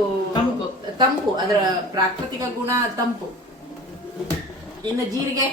ತಂಪು, ಅದರ ಪ್ರಾಕೃತಿಕ ಗುಣ ತಂಪು. ಇನ್ನು ಜೀರಿಗೆ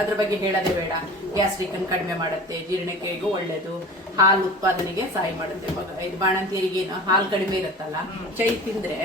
ಅದ್ರ ಬಗ್ಗೆ ಹೇಳೋದೇ ಬೇಡ, ಗ್ಯಾಸ್ಟ್ರಿಕ್ ಅನ್ನು ಕಡಿಮೆ ಮಾಡುತ್ತೆ, ಜೀರ್ಣಕ್ರಿಯೆಗೂ ಒಳ್ಳೇದು, ಹಾಲು ಉತ್ಪಾದನೆಗೆ ಸಹಾಯ ಮಾಡುತ್ತೆ. ಇದು ಬಾಣಂತಿಯರಿಗೆ ಹಾಲು ಕಡಿಮೆ ಇರುತ್ತಲ್ಲ, ಚೈ ತಿಂದ್ರೆ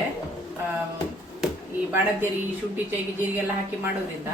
ಈ ಬಾಣಂತಿಯರಿ ಶುಂಠಿ ಚೈಗೆ ಜೀರಿಗೆ ಎಲ್ಲ ಹಾಕಿ ಮಾಡೋದ್ರಿಂದ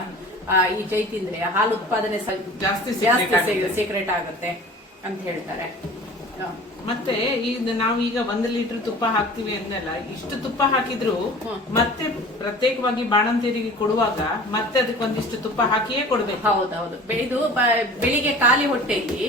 ಈ ಚೈ ತಿಂದ್ರೆ ಹಾಲು ಉತ್ಪಾದನೆ ಜಾಸ್ತಿ ಸೀಕ್ರೆಟ್ ಆಗುತ್ತೆ ಅಂತ ಹೇಳ್ತಾರೆ. ಮತ್ತೆ ಈಗ ನಾವೀಗ 1 ಲೀಟರ್ ತುಪ್ಪ ಹಾಕ್ತಿವಿ ಅಂದಲ್ಲ, ಇಷ್ಟು ತುಪ್ಪ ಹಾಕಿದ್ರು ಮತ್ತೆ ಪ್ರತ್ಯೇಕವಾಗಿ ಬಾಣಂತಿಯರಿಗೆ ಕೊಡುವಾಗ ಮತ್ತೆ ಅದಕ್ಕೆ ಒಂದಿಷ್ಟು ತುಪ್ಪ ಹಾಕಿಯೇ ಕೊಡ್ಬೇಕು. ಹೌದೌದು. ಇದು ಬೆಳಿಗ್ಗೆ ಖಾಲಿ ಹೊಟ್ಟೆಗೆ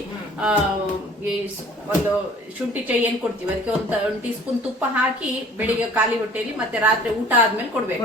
ಒಂದು ಶುಂಠಿ ಚೈ ಏನ್ ಕೊಡ್ತೀವಿ ಅದಕ್ಕೆ ಒಂದು ಟೀ ಸ್ಪೂನ್ ತುಪ್ಪ ಹಾಕಿ ಬೆಳಿಗ್ಗೆ ಖಾಲಿ ಹೊಟ್ಟೆಯಲ್ಲಿ ಮತ್ತೆ ರಾತ್ರಿ ಊಟ ಆದ್ಮೇಲೆ ಕೊಡ್ಬೇಕು.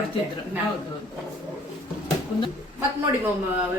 ಮತ್ ನೋಡಿ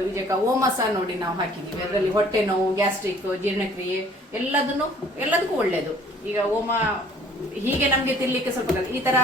ವಿಜಯಕ, ಓಮಸ ನೋಡಿ ನಾವು ಹಾಕಿದೀವಿ. ಅದರಲ್ಲಿ ಹೊಟ್ಟೆ ನೋವು, ಗ್ಯಾಸ್ಟ್ರಿಕ್, ಜೀರ್ಣಕ್ರಿಯೆ ಎಲ್ಲದಕ್ಕೂ ಒಳ್ಳೇದು. ಈಗ ಓಮ ಹೀಗೆ ನಮ್ಗೆ ತಿನ್ಲಿಕ್ಕೆ ಸ್ವಲ್ಪ ಈ ತರ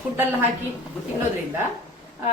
ಫುಡ್ ಎಲ್ಲ ಹಾಕಿ ತಿನ್ನೋದ್ರಿಂದ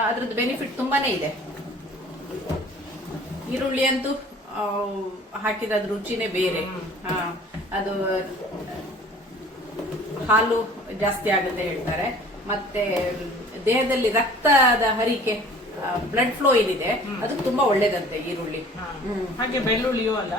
ಅದ್ರದ್ದು ಬೆನಿಫಿಟ್ ತುಂಬಾನೇ ಇದೆ. ಈರುಳ್ಳಿ ಅಂತೂ ಹಾಕಿದ ರುಚಿನೇ ಬೇರೆ. ಅದು ಹಾಲು ಜಾಸ್ತಿ ಆಗುತ್ತೆ ಹೇಳ್ತಾರೆ. ಮತ್ತೆ ದೇಹದಲ್ಲಿ ರಕ್ತದ ಹರಿಕೆ, ಬ್ಲಡ್ ಫ್ಲೋ ಏನಿದೆ ಅದು ತುಂಬಾ ಒಳ್ಳೇದಂತೆ ಈರುಳ್ಳಿ. ಹಾಗೆ ಬೆಳ್ಳುಳ್ಳಿಯೂ ಅಲ್ಲ,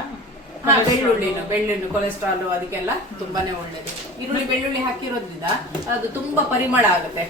ಬೆಳ್ಳುಳ್ಳಿ ಕೊಲೆಸ್ಟ್ರಾಲ್ ಅದಕ್ಕೆಲ್ಲ ತುಂಬಾನೇ ಒಳ್ಳೇದು. ಈರುಳ್ಳಿ ಬೆಳ್ಳುಳ್ಳಿ ಹಾಕಿರೋದ್ರಿಂದ ಅದು ತುಂಬಾ ಪರಿಮಳ ಆಗುತ್ತೆ.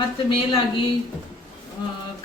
ಮತ್ತೆ ಮೇಲಾಗಿ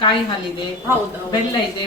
ಕಾಯಿ ಹಾಲಿದೆ, ಹೌದು, ಬೆಲ್ಲ ಇದೆ,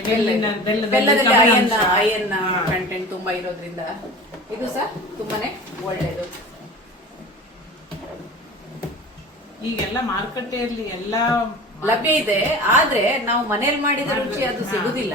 ಬೆಲ್ಲದಲ್ಲಿ ಐರನ್ ಕಂಟೆಂಟ್ ತುಂಬಾ ಇರೋದ್ರಿಂದ ಇದು ಸಹ ತುಂಬಾನೇ ಒಳ್ಳೇದು. ಈಗೆಲ್ಲ ಮಾರುಕಟ್ಟೆಯಲ್ಲಿ ಎಲ್ಲ ಲಭ್ಯ ಇದೆ, ಆದ್ರೆ ನಾವು ಮನೇಲಿ ಮಾಡಿದ ರುಚಿ ಅದು ಸಿಗುದಿಲ್ಲ.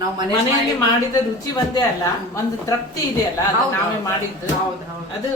ನಾವು ಮನೆಯಲ್ಲಿ ಮಾಡಿದ ರುಚಿ ಒಂದೇ ಅಲ್ಲ, ಒಂದು ತೃಪ್ತಿ ಇದೆ ಅಲ್ಲ, ಅದು ನಾವೇ ಮಾಡಿದ್ದು. ಹೌದು, ಅದು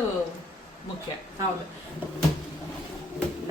ಮುಖ್ಯ. ಹೌದು.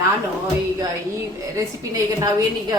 ನಾನು ಈಗ ಈ ರೆಸಿಪಿನ ಈಗ ನಾವೇನೀಗ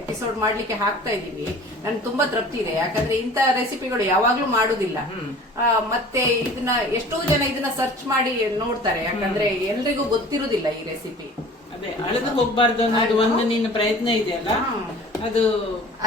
ಎಪಿಸೋಡ್ ಮಾಡ್ಲಿಕ್ಕೆ ಹಾಕ್ತಾ ಇದೀವಿ, ನನ್ಗೆ ತುಂಬಾ ತೃಪ್ತಿ ಇದೆ. ಯಾಕಂದ್ರೆ ಇಂತ ರೆಸಿಪಿಗಳು ಯಾವಾಗ್ಲೂ ಮಾಡುದಿಲ್ಲ. ಮತ್ತೆ ಇದನ್ನ ಎಷ್ಟೋ ಜನ ಇದನ್ನ ಸರ್ಚ್ ಮಾಡಿ ನೋಡ್ತಾರೆ, ಯಾಕಂದ್ರೆ ಎಲ್ರಿಗೂ ಗೊತ್ತಿರುದಿಲ್ಲ ಈ ರೆಸಿಪಿ. ಅದೇ ಅಳೆದು ಹೋಗ್ಬಾರ್ದು ಅನ್ನೋದು ಒಂದು ನಿನ್ನ ಪ್ರಯತ್ನ ಇದೆಯಲ್ಲ, ಅದು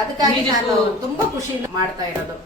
ಅದಕ್ಕಾಗಿ ನಾನು ತುಂಬಾ ಖುಷಿ ಮಾಡ್ತಾ ಇರೋದು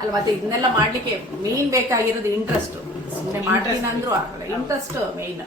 ಅಲ್ಲ. ಮತ್ತೆ ಇದನ್ನೆಲ್ಲ ಮಾಡ್ಲಿಕ್ಕೆ ಮೇನ್ ಬೇಕಾಗಿರೋದು ಇಂಟ್ರೆಸ್ಟ್. ಸುಮ್ಮನೆ ಮಾಡ್ತೀನಿ ಅಂದ್ರೂ ಆಗಲ್ಲ, ಇಂಟ್ರೆಸ್ಟ್ ಮೇನ್.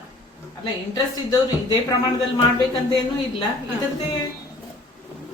ಅಲ್ಲ, ಇಂಟ್ರೆಸ್ಟ್ ಇದ್ದವ್ರು ಇದೇ ಪ್ರಮಾಣದಲ್ಲಿ ಮಾಡ್ಬೇಕಂತೇನು ಇಲ್ಲ, ಇದರದ್ದೇ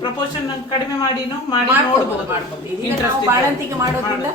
ಪ್ರಪೋರ್ಷನ್ ಕಡಿಮೆ ಮಾಡಿನೂ ಮಾಡಿ ನೋಡ್ಬೋದು. ಬಾಳಂತಿಗೆ ಮಾಡೋದ್ರಿಂದ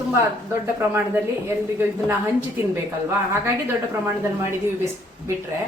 ತುಂಬಾ ದೊಡ್ಡ ಪ್ರಮಾಣದಲ್ಲಿ ಎಲ್ರಿಗೂ ಇದನ್ನ ಹಂಚಿ ತಿನ್ಬೇಕಲ್ವಾ, ಹಾಗಾಗಿ ದೊಡ್ಡ ಪ್ರಮಾಣದಲ್ಲಿ ಮಾಡಿದೀವಿ. ಬಿಟ್ರೆ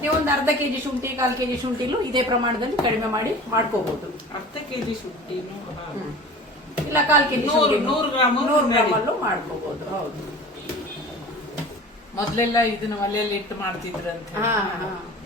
ನೀವು ಒಂದು ಅರ್ಧ ಕೆಜಿ ಶುಂಠಿ, 1/4 ಕೆಜಿ ಶುಂಠಿಲು ಇದೇ ಪ್ರಮಾಣದಲ್ಲಿ ಕಡಿಮೆ ಮಾಡಿ ಮಾಡ್ಕೋಬಹುದು. ಅರ್ಧ ಕೆಜಿ ಶುಂಠಿ ಇಲ್ಲ 1/4 ಕೆಜಿ 100 ಗ್ರಾಮ್ ಅಲ್ಲೂ ಮಾಡ್ಕೋಬಹುದು. ಹೌದು. ಮೊದ್ಲೆಲ್ಲ ಇದನ್ನ ಒಲೆಯಲ್ಲಿ ಇಟ್ಟು ಮಾಡ್ತಿದ್ರಂತೆ,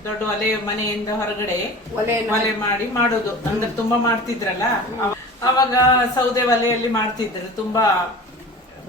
ದೊಡ್ಡ ಒಲೆ ಮನೆಯಿಂದ ಹೊರಗಡೆ ಒಲೆ ಮಾಡಿ ಮಾಡೋದು. ಅಂದ್ರೆ ತುಂಬಾ ಮಾಡ್ತಿದ್ರಲ್ಲ ಅವಾಗ, ಸೌದೆ ಒಲೆಯಲ್ಲಿ ಮಾಡ್ತಿದ್ರು. ತುಂಬಾ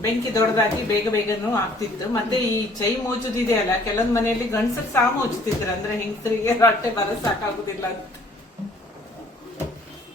ಬೆಂಕಿ ದೊಡ್ಡದಾಗಿ ಬೇಗ ಬೇಗನೂ ಆಗ್ತಿತ್ತು. ಮತ್ತೆ ಈ ಚೈ ಮೋಚುದಿದೆ ಅಲ್ಲ, ಕೆಲವೊಂದ್ ಮನೆಯಲ್ಲಿ ಗಂಡಸರು ಸಹ ಮೋಚುತ್ತಿದ್ರು, ಅಂದ್ರೆ ಹೆಂಗಸರಿಗೆ ಹೊಟ್ಟೆ ಬರ ಸಾಕಾಗುದಿಲ್ಲ ಅಂತ.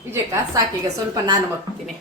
ವಿಜಯಕ್ಕ ಸಾಕೀಗ ಸ್ವಲ್ಪ ನಾನು ಮಗ್ತೀನಿ.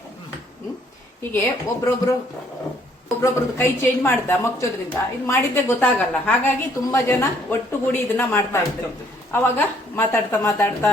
ಹೀಗೆ ಒಬ್ರೊಬ್ರದ್ದು ಕೈ ಚೇಂಜ್ ಮಾಡ್ತಾ ಮಗ್ಚೋದ್ರಿಂದ ಇದು ಮಾಡಿದ್ದೆ ಗೊತ್ತಾಗಲ್ಲ. ಹಾಗಾಗಿ ತುಂಬಾ ಜನ ಒಟ್ಟುಗೂಡಿ ಇದನ್ನ ಮಾಡ್ತಾ ಇದ್ರು. ಅವಾಗ ಮಾತಾಡ್ತಾ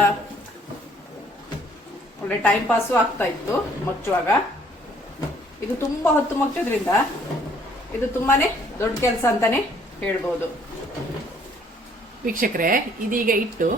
ಒಳ್ಳೆ ಟೈಮ್ ಪಾಸು ಆಗ್ತಾ ಇತ್ತು ಮಗ್ಚುವಾಗ. ಇದು ತುಂಬಾ ಹೊತ್ತು ಮಗ್ಚೋದ್ರಿಂದ ಇದು ತುಂಬಾನೇ ದೊಡ್ಡ ಕೆಲಸ ಅಂತಾನೆ ಹೇಳ್ಬೋದು. ವೀಕ್ಷಕರೇ, ಇದೀಗ ಇಟ್ಟು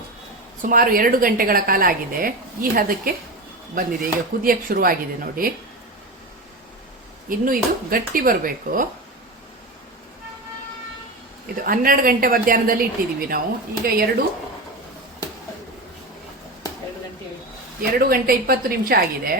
ಸುಮಾರು 2 ಗಂಟೆಗಳ ಕಾಲ ಆಗಿದೆ. ಈ ಹದಕ್ಕೆ ಬಂದಿದೆ. ಈಗ ಕುದಿಯಕ್ಕೆ ಶುರುವಾಗಿದೆ ನೋಡಿ. ಇನ್ನು ಇದು ಗಟ್ಟಿ ಬರಬೇಕು. ಇದು 12 ಗಂಟೆ ಮಧ್ಯಾಹ್ನದಲ್ಲಿ ಇಟ್ಟಿದ್ದೀವಿ ನಾವು. ಈಗ 2 ಗಂಟೆ 20 ನಿಮಿಷ ಆಗಿದೆ.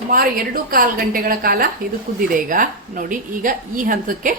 ಸುಮಾರು 2.25 ಗಂಟೆಗಳ ಕಾಲ ಇದು ಕುದ್ದಿದೆ. ಈಗ ನೋಡಿ, ಈಗ ಈ ಹಂತಕ್ಕೆ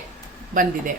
ಬಂದಿದೆ.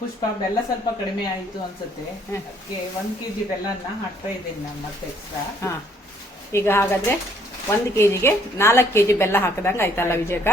ಪುಷ್ಪ, ಬೆಲ್ಲ ಸ್ವಲ್ಪ ಕಡಿಮೆ ಆಯ್ತು ಅನ್ಸುತ್ತೆ. ಅದಕ್ಕೆ 1 ಕೆಜಿ ಬೆಲ್ಲನ ಹಾಕ್ತಾ ಇದ್ದೀನಿ ನಾನು ಮತ್ತೆ ಎಕ್ಸ್ಟ್ರಾ. ಈಗ ಹಾಗಾದ್ರೆ 1 ಕೆಜಿಗೆ 4 ಕೆಜಿ ಬೆಲ್ಲ ಹಾಕದಂಗ ಆಯ್ತಲ್ಲ ವಿಜಯಕ್ಕ?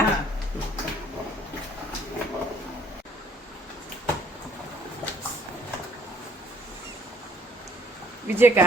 ವಿಜಯಕ್ಕ,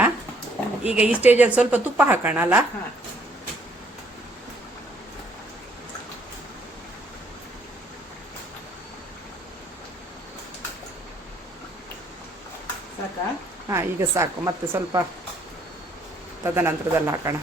ಈಗ ಈ ಸ್ಟೇಜಲ್ಲಿ ಸ್ವಲ್ಪ ತುಪ್ಪ ಹಾಕೋಣ ಅಲ್ಲ? ಈಗ ಸಾಕು. ಮತ್ತೆ ಸ್ವಲ್ಪ ತದನಂತರದಲ್ಲಿ ಹಾಕೋಣ.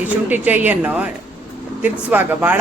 ಈ ಶುಂಠಿ ಚೈಯನ್ನು ತಿರ್ಗಿಸುವಾಗ ಬಹಳ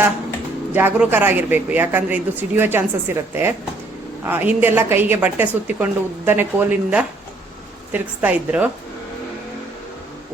ಜಾಗರೂಕರಾಗಿರ್ಬೇಕು. ಯಾಕಂದ್ರೆ ಇದು ಸಿಡಿಯುವ ಚಾನ್ಸಸ್ ಇರುತ್ತೆ. ಹಿಂದೆಲ್ಲ ಕೈಗೆ ಬಟ್ಟೆ ಸುತ್ತಿಕೊಂಡು ಉದ್ದನೆ ಕೋಲಿಂದ ತಿರುಗಿಸ್ತಾ ಇದ್ರು,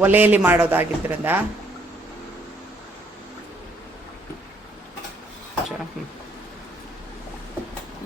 ಒಲೆಯಲ್ಲಿ ಮಾಡೋದಾಗಿದ್ರಿಂದ.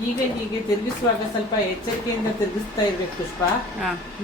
ಈಗ ಹೀಗೆ ತಿರುಗಿಸುವಾಗ ಸ್ವಲ್ಪ ಎಚ್ಚರಿಕೆಯಿಂದ ತಿರುಗಿಸ್ತಾ ಇರ್ಬೇಕು ಪುಷ್ಪ.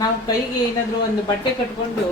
ನಾವು ಕೈಗೆ ಏನಾದ್ರು ಒಂದು ಬಟ್ಟೆ ಕಟ್ಕೊಂಡು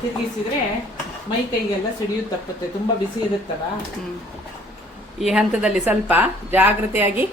ತಿರುಗಿಸಿದ್ರೆ ಮೈ ಕೈಗೆಲ್ಲ ಸಿಡಿಯೋದು ತಪ್ಪುತ್ತೆ, ತುಂಬಾ ಬಿಸಿ ಇರುತ್ತಲ್ಲ. ಈ ಹಂತದಲ್ಲಿ ಸ್ವಲ್ಪ ಜಾಗೃತಿಯಾಗಿ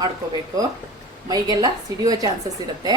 ಮಾಡ್ಕೋಬೇಕು, ಮೈಗೆಲ್ಲ ಸಿಡಿಯುವ ಚಾನ್ಸಸ್ ಇರುತ್ತೆ.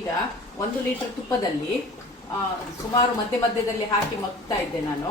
ಈಗ 1 ಲೀಟರ್ ತುಪ್ಪದಲ್ಲಿ ಸುಮಾರು ಮಧ್ಯದಲ್ಲಿ ಹಾಕಿ ಮಗ್ತಾ ಇದ್ದೆ ನಾನು.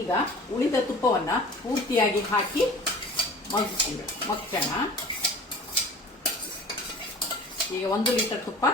ಈಗ ಉಳಿದ ತುಪ್ಪವನ್ನ ಪೂರ್ತಿಯಾಗಿ ಹಾಕಿ ಮಗ್ಚೋಣ. ಈಗ 1 ಲೀಟರ್ ತುಪ್ಪ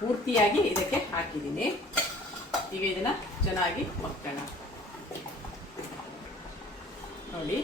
ಪೂರ್ತಿಯಾಗಿ ಇದಕ್ಕೆ ಹಾಕಿದ್ದೀನಿ. ಈಗ ಇದನ್ನ ಚೆನ್ನಾಗಿ ಮಗ್ಚೋಣ. ನೋಡಿ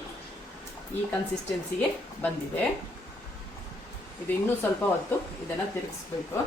ಈ ಕನ್ಸಿಸ್ಟೆನ್ಸಿಗೆ ಬಂದಿದೆ. ಇದು ಇನ್ನೂ ಸ್ವಲ್ಪ ಹೊತ್ತು ಇದನ್ನು ತಿರುಗಿಸ್ಬೇಕು.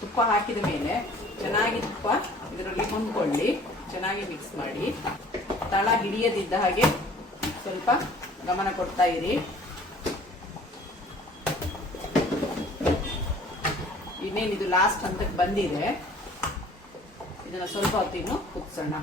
ತುಪ್ಪ ಹಾಕಿದ ಮೇಲೆ ಚೆನ್ನಾಗಿ ತುಪ್ಪ ಇದರಲ್ಲಿ ಹೊಂದ್ಕೊಳ್ಳಿ. ಚೆನ್ನಾಗಿ ಮಿಕ್ಸ್ ಮಾಡಿ. ತಳ ಹಿಡಿಯದಿದ್ದ ಹಾಗೆ ಸ್ವಲ್ಪ ಗಮನ ಕೊಡ್ತಾ ಇರಿ. ಇನ್ನೇನಿದು ಲಾಸ್ಟ್ ಹಂತಕ್ಕೆ ಬಂದಿದೆ. ಇದನ್ನು ಸ್ವಲ್ಪ ಹೊತ್ತು ಇನ್ನು ಕುದಿಸೋಣ.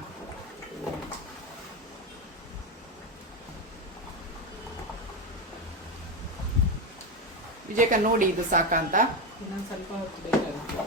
ವಿಜಯಕ ನೋಡಿ ಇದು ಸಾಕಂತ. ಇನ್ನೊಂದು ಸ್ವಲ್ಪ ಹೊತ್ತು ಬೇಕಾಗುತ್ತೆ.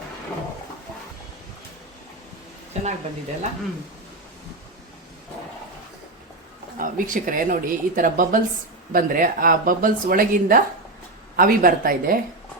ಚೆನ್ನಾಗಿ ಬಂದಿದೆ ಅಲ್ಲ. ವೀಕ್ಷಕರೇ ನೋಡಿ, ಈ ತರ ಬಬಲ್ಸ್ ಬಂದ್ರೆ ಆ ಬಬಲ್ಸ್ ಒಳಗಿಂದ ಅವಿ ಬರ್ತಾ ಇದೆ.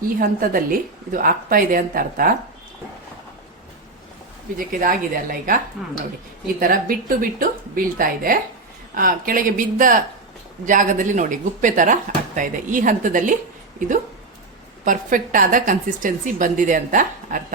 ಈ ಹಂತದಲ್ಲಿ ಇದು ಆಗ್ತಾ ಇದೆ ಅಂತ ಅರ್ಥ. ವಿಜಯಕ್ಕೆ ಇದಾಗಿದೆ ಅಲ್ಲ. ಈಗ ನೋಡಿ ಈ ತರ ಬಿಟ್ಟು ಬಿಟ್ಟು ಬೀಳ್ತಾ ಇದೆ. ಕೆಳಗೆ ಬಿದ್ದ ಜಾಗದಲ್ಲಿ ನೋಡಿ ಗುಪ್ಪೆ ತರ ಆಗ್ತಾ ಇದೆ. ಈ ಹಂತದಲ್ಲಿ ಇದು ಪರ್ಫೆಕ್ಟ್ ಆದ ಕನ್ಸಿಸ್ಟೆನ್ಸಿ ಬಂದಿದೆ ಅಂತ ಅರ್ಥ.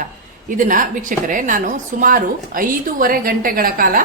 ಇದನ್ನ ವೀಕ್ಷಕರೇ ನಾನು ಸುಮಾರು 5.5 ಗಂಟೆಗಳ ಕಾಲ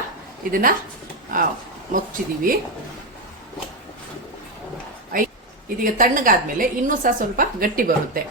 ಇದನ್ನ ಮುಚ್ಚಿದೀವಿ. ಇದೀಗ ತಣ್ಣಗಾದ್ಮೇಲೆ ಇನ್ನೂ ಸಹ ಸ್ವಲ್ಪ ಗಟ್ಟಿ ಬರುತ್ತೆ.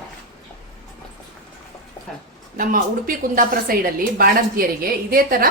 ನಮ್ಮ ಉಡುಪಿ ಕುಂದಾಪುರ ಸೈಡಲ್ಲಿ ಬಾಣಂತಿಯರಿಗೆ ಇದೇ ತರ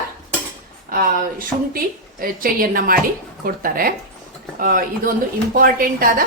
ಶುಂಠಿ ಚೈಯನ್ನ ಮಾಡಿ ಕೊಡ್ತಾರೆ. ಇದೊಂದು ಇಂಪಾರ್ಟೆಂಟ್ ಆದ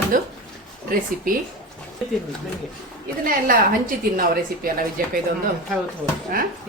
ಒಂದು ರೆಸಿಪಿ. ಇದನ್ನ ಎಲ್ಲ ಹಂಚಿ ತಿನ್ನೋ ರೆಸಿಪಿ ಅಲ್ಲ ವಿಜಯಕ್ಕ ಇದೊಂದು. ಹೌದು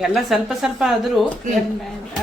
ಎಲ್ಲ ಸ್ವಲ್ಪ ಸ್ವಲ್ಪ ಆದ್ರೂ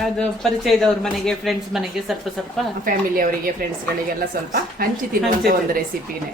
ಅದು ಪರಿಚಯದವ್ರ ಮನೆಗೆ, ಫ್ರೆಂಡ್ಸ್ ಮನೆಗೆ ಸ್ವಲ್ಪ ಸ್ವಲ್ಪ, ಫ್ಯಾಮಿಲಿ ಅವರಿಗೆ, ಫ್ರೆಂಡ್ಸ್ ಗಳಿಗೆಲ್ಲ ಸ್ವಲ್ಪ ಹಂಚಿ ತಿನ್ನುವಂತ ಒಂದು ರೆಸಿಪಿನೇ.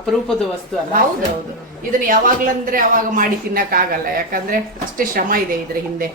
ಅಪರೂಪದ ವಸ್ತು ಅಲ್ಲ. ಹೌದೌದು. ಇದನ್ನ ಯಾವಾಗ್ಲಂದ್ರೆ ಅವಾಗ ಮಾಡಿ ತಿನ್ನಕ್ ಆಗಲ್ಲ. ಯಾಕಂದ್ರೆ ಅಷ್ಟೇ ಶ್ರಮ ಇದೆ ಇದ್ರ ಹಿಂದೆ.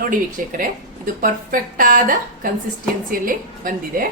ನೋಡಿ ವೀಕ್ಷಕರೇ, ಇದು ಪರ್ಫೆಕ್ಟ್ ಆದ ಕನ್ಸಿಸ್ಟೆನ್ಸಿಯಲ್ಲಿ ಬಂದಿದೆ.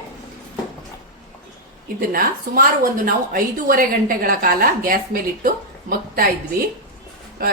ಇದನ್ನ ಸುಮಾರು ನಾವು 5.5 ಗಂಟೆಗಳ ಕಾಲ ಗ್ಯಾಸ್ ಮೇಲಿಟ್ಟು ಮಗ್ತಾ ಇದ್ವಿ.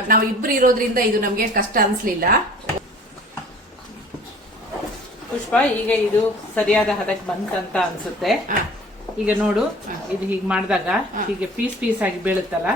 ನಾವು ಇಬ್ರು ಇರೋದ್ರಿಂದ ಇದು ನಮ್ಗೆ ಕಷ್ಟ ಅನ್ಸ್ಲಿಲ್ಲ. ಪುಷ್ಪ, ಈಗ ಇದು ಸರಿಯಾದ ಹದಕ್ಕೆ ಬಂತಂತ ಅನ್ಸುತ್ತೆ. ಈಗ ನೋಡು, ಇದು ಹೀಗೆ ಮಾಡಿದಾಗ ಹೀಗೆ ಪೀಸ್ ಪೀಸ್ ಆಗಿ ಬೀಳುತ್ತಲ್ಲ,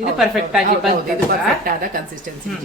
ಇದು ಪರ್ಫೆಕ್ಟ್ ಆಗಿ ಬಂತು. ಇದು ಪರ್ಫೆಕ್ಟ್ ಆದ ಕನ್ಸಿಸ್ಟೆನ್ಸಿ.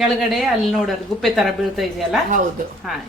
ಕೆಳಗಡೆ ಅಲ್ಲಿ ನೋಡೋದು ಗುಪ್ಪೆ ತರ ಬೀಳ್ತಾ ಇದೆಯಲ್ಲ. ಹೌದು.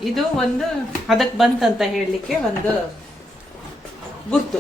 ಇದು ಒಂದು ಹದಕ್ಕೆ ಬಂತಂತ ಹೇಳಲಿಕ್ಕೆ ಒಂದು ಗುರ್ತು.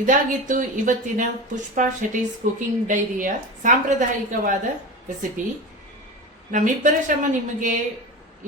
ಇದಾಗಿತ್ತು ಇವತ್ತಿನ ಪುಷ್ಪಾ ಶೆಟ್ಟೀಸ್ ಕುಕಿಂಗ್ ಡೈರಿಯ ಸಾಂಪ್ರದಾಯಿಕವಾದ ರೆಸಿಪಿ. ನಮ್ಮಿಬ್ಬರ ಶ್ರಮ ನಿಮಗೆ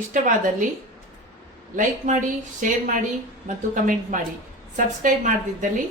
ಇಷ್ಟವಾದಲ್ಲಿ ಲೈಕ್ ಮಾಡಿ, ಶೇರ್ ಮಾಡಿ ಮತ್ತು ಕಮೆಂಟ್ ಮಾಡಿ. ಸಬ್ಸ್ಕ್ರೈಬ್ ಮಾಡದಿದ್ದಲ್ಲಿ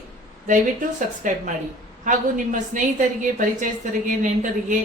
ದಯವಿಟ್ಟು ಸಬ್ಸ್ಕ್ರೈಬ್ ಮಾಡಿ. ಹಾಗೂ ನಿಮ್ಮ ಸ್ನೇಹಿತರಿಗೆ, ಪರಿಚಯಸ್ಥರಿಗೆ, ನೆಂಟರಿಗೆ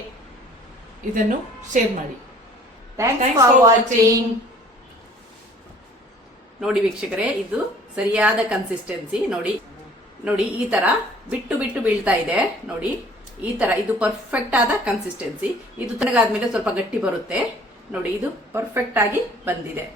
ಇದನ್ನು ಶೇರ್ ಮಾಡಿ. Thanks for watching. ನೋಡಿ ವೀಕ್ಷಕರೇ, ಇದು ಸರಿಯಾದ ಕನ್ಸಿಸ್ಟೆನ್ಸಿ. ನೋಡಿ ಈ ತರ ಬಿಟ್ಟು ಬಿಟ್ಟು ಬೀಳ್ತಾ ಇದೆ. ನೋಡಿ ಈ ತರ ಇದು ಪರ್ಫೆಕ್ಟ್ ಆದ ಕನ್ಸಿಸ್ಟೆನ್ಸಿ. ಇದು ತಣ್ಣಗಾದ್ಮೇಲೆ ಸ್ವಲ್ಪ ಗಟ್ಟಿ ಬರುತ್ತೆ. ನೋಡಿ ಇದು ಪರ್ಫೆಕ್ಟ್ ಆಗಿ ಬಂದಿದೆ.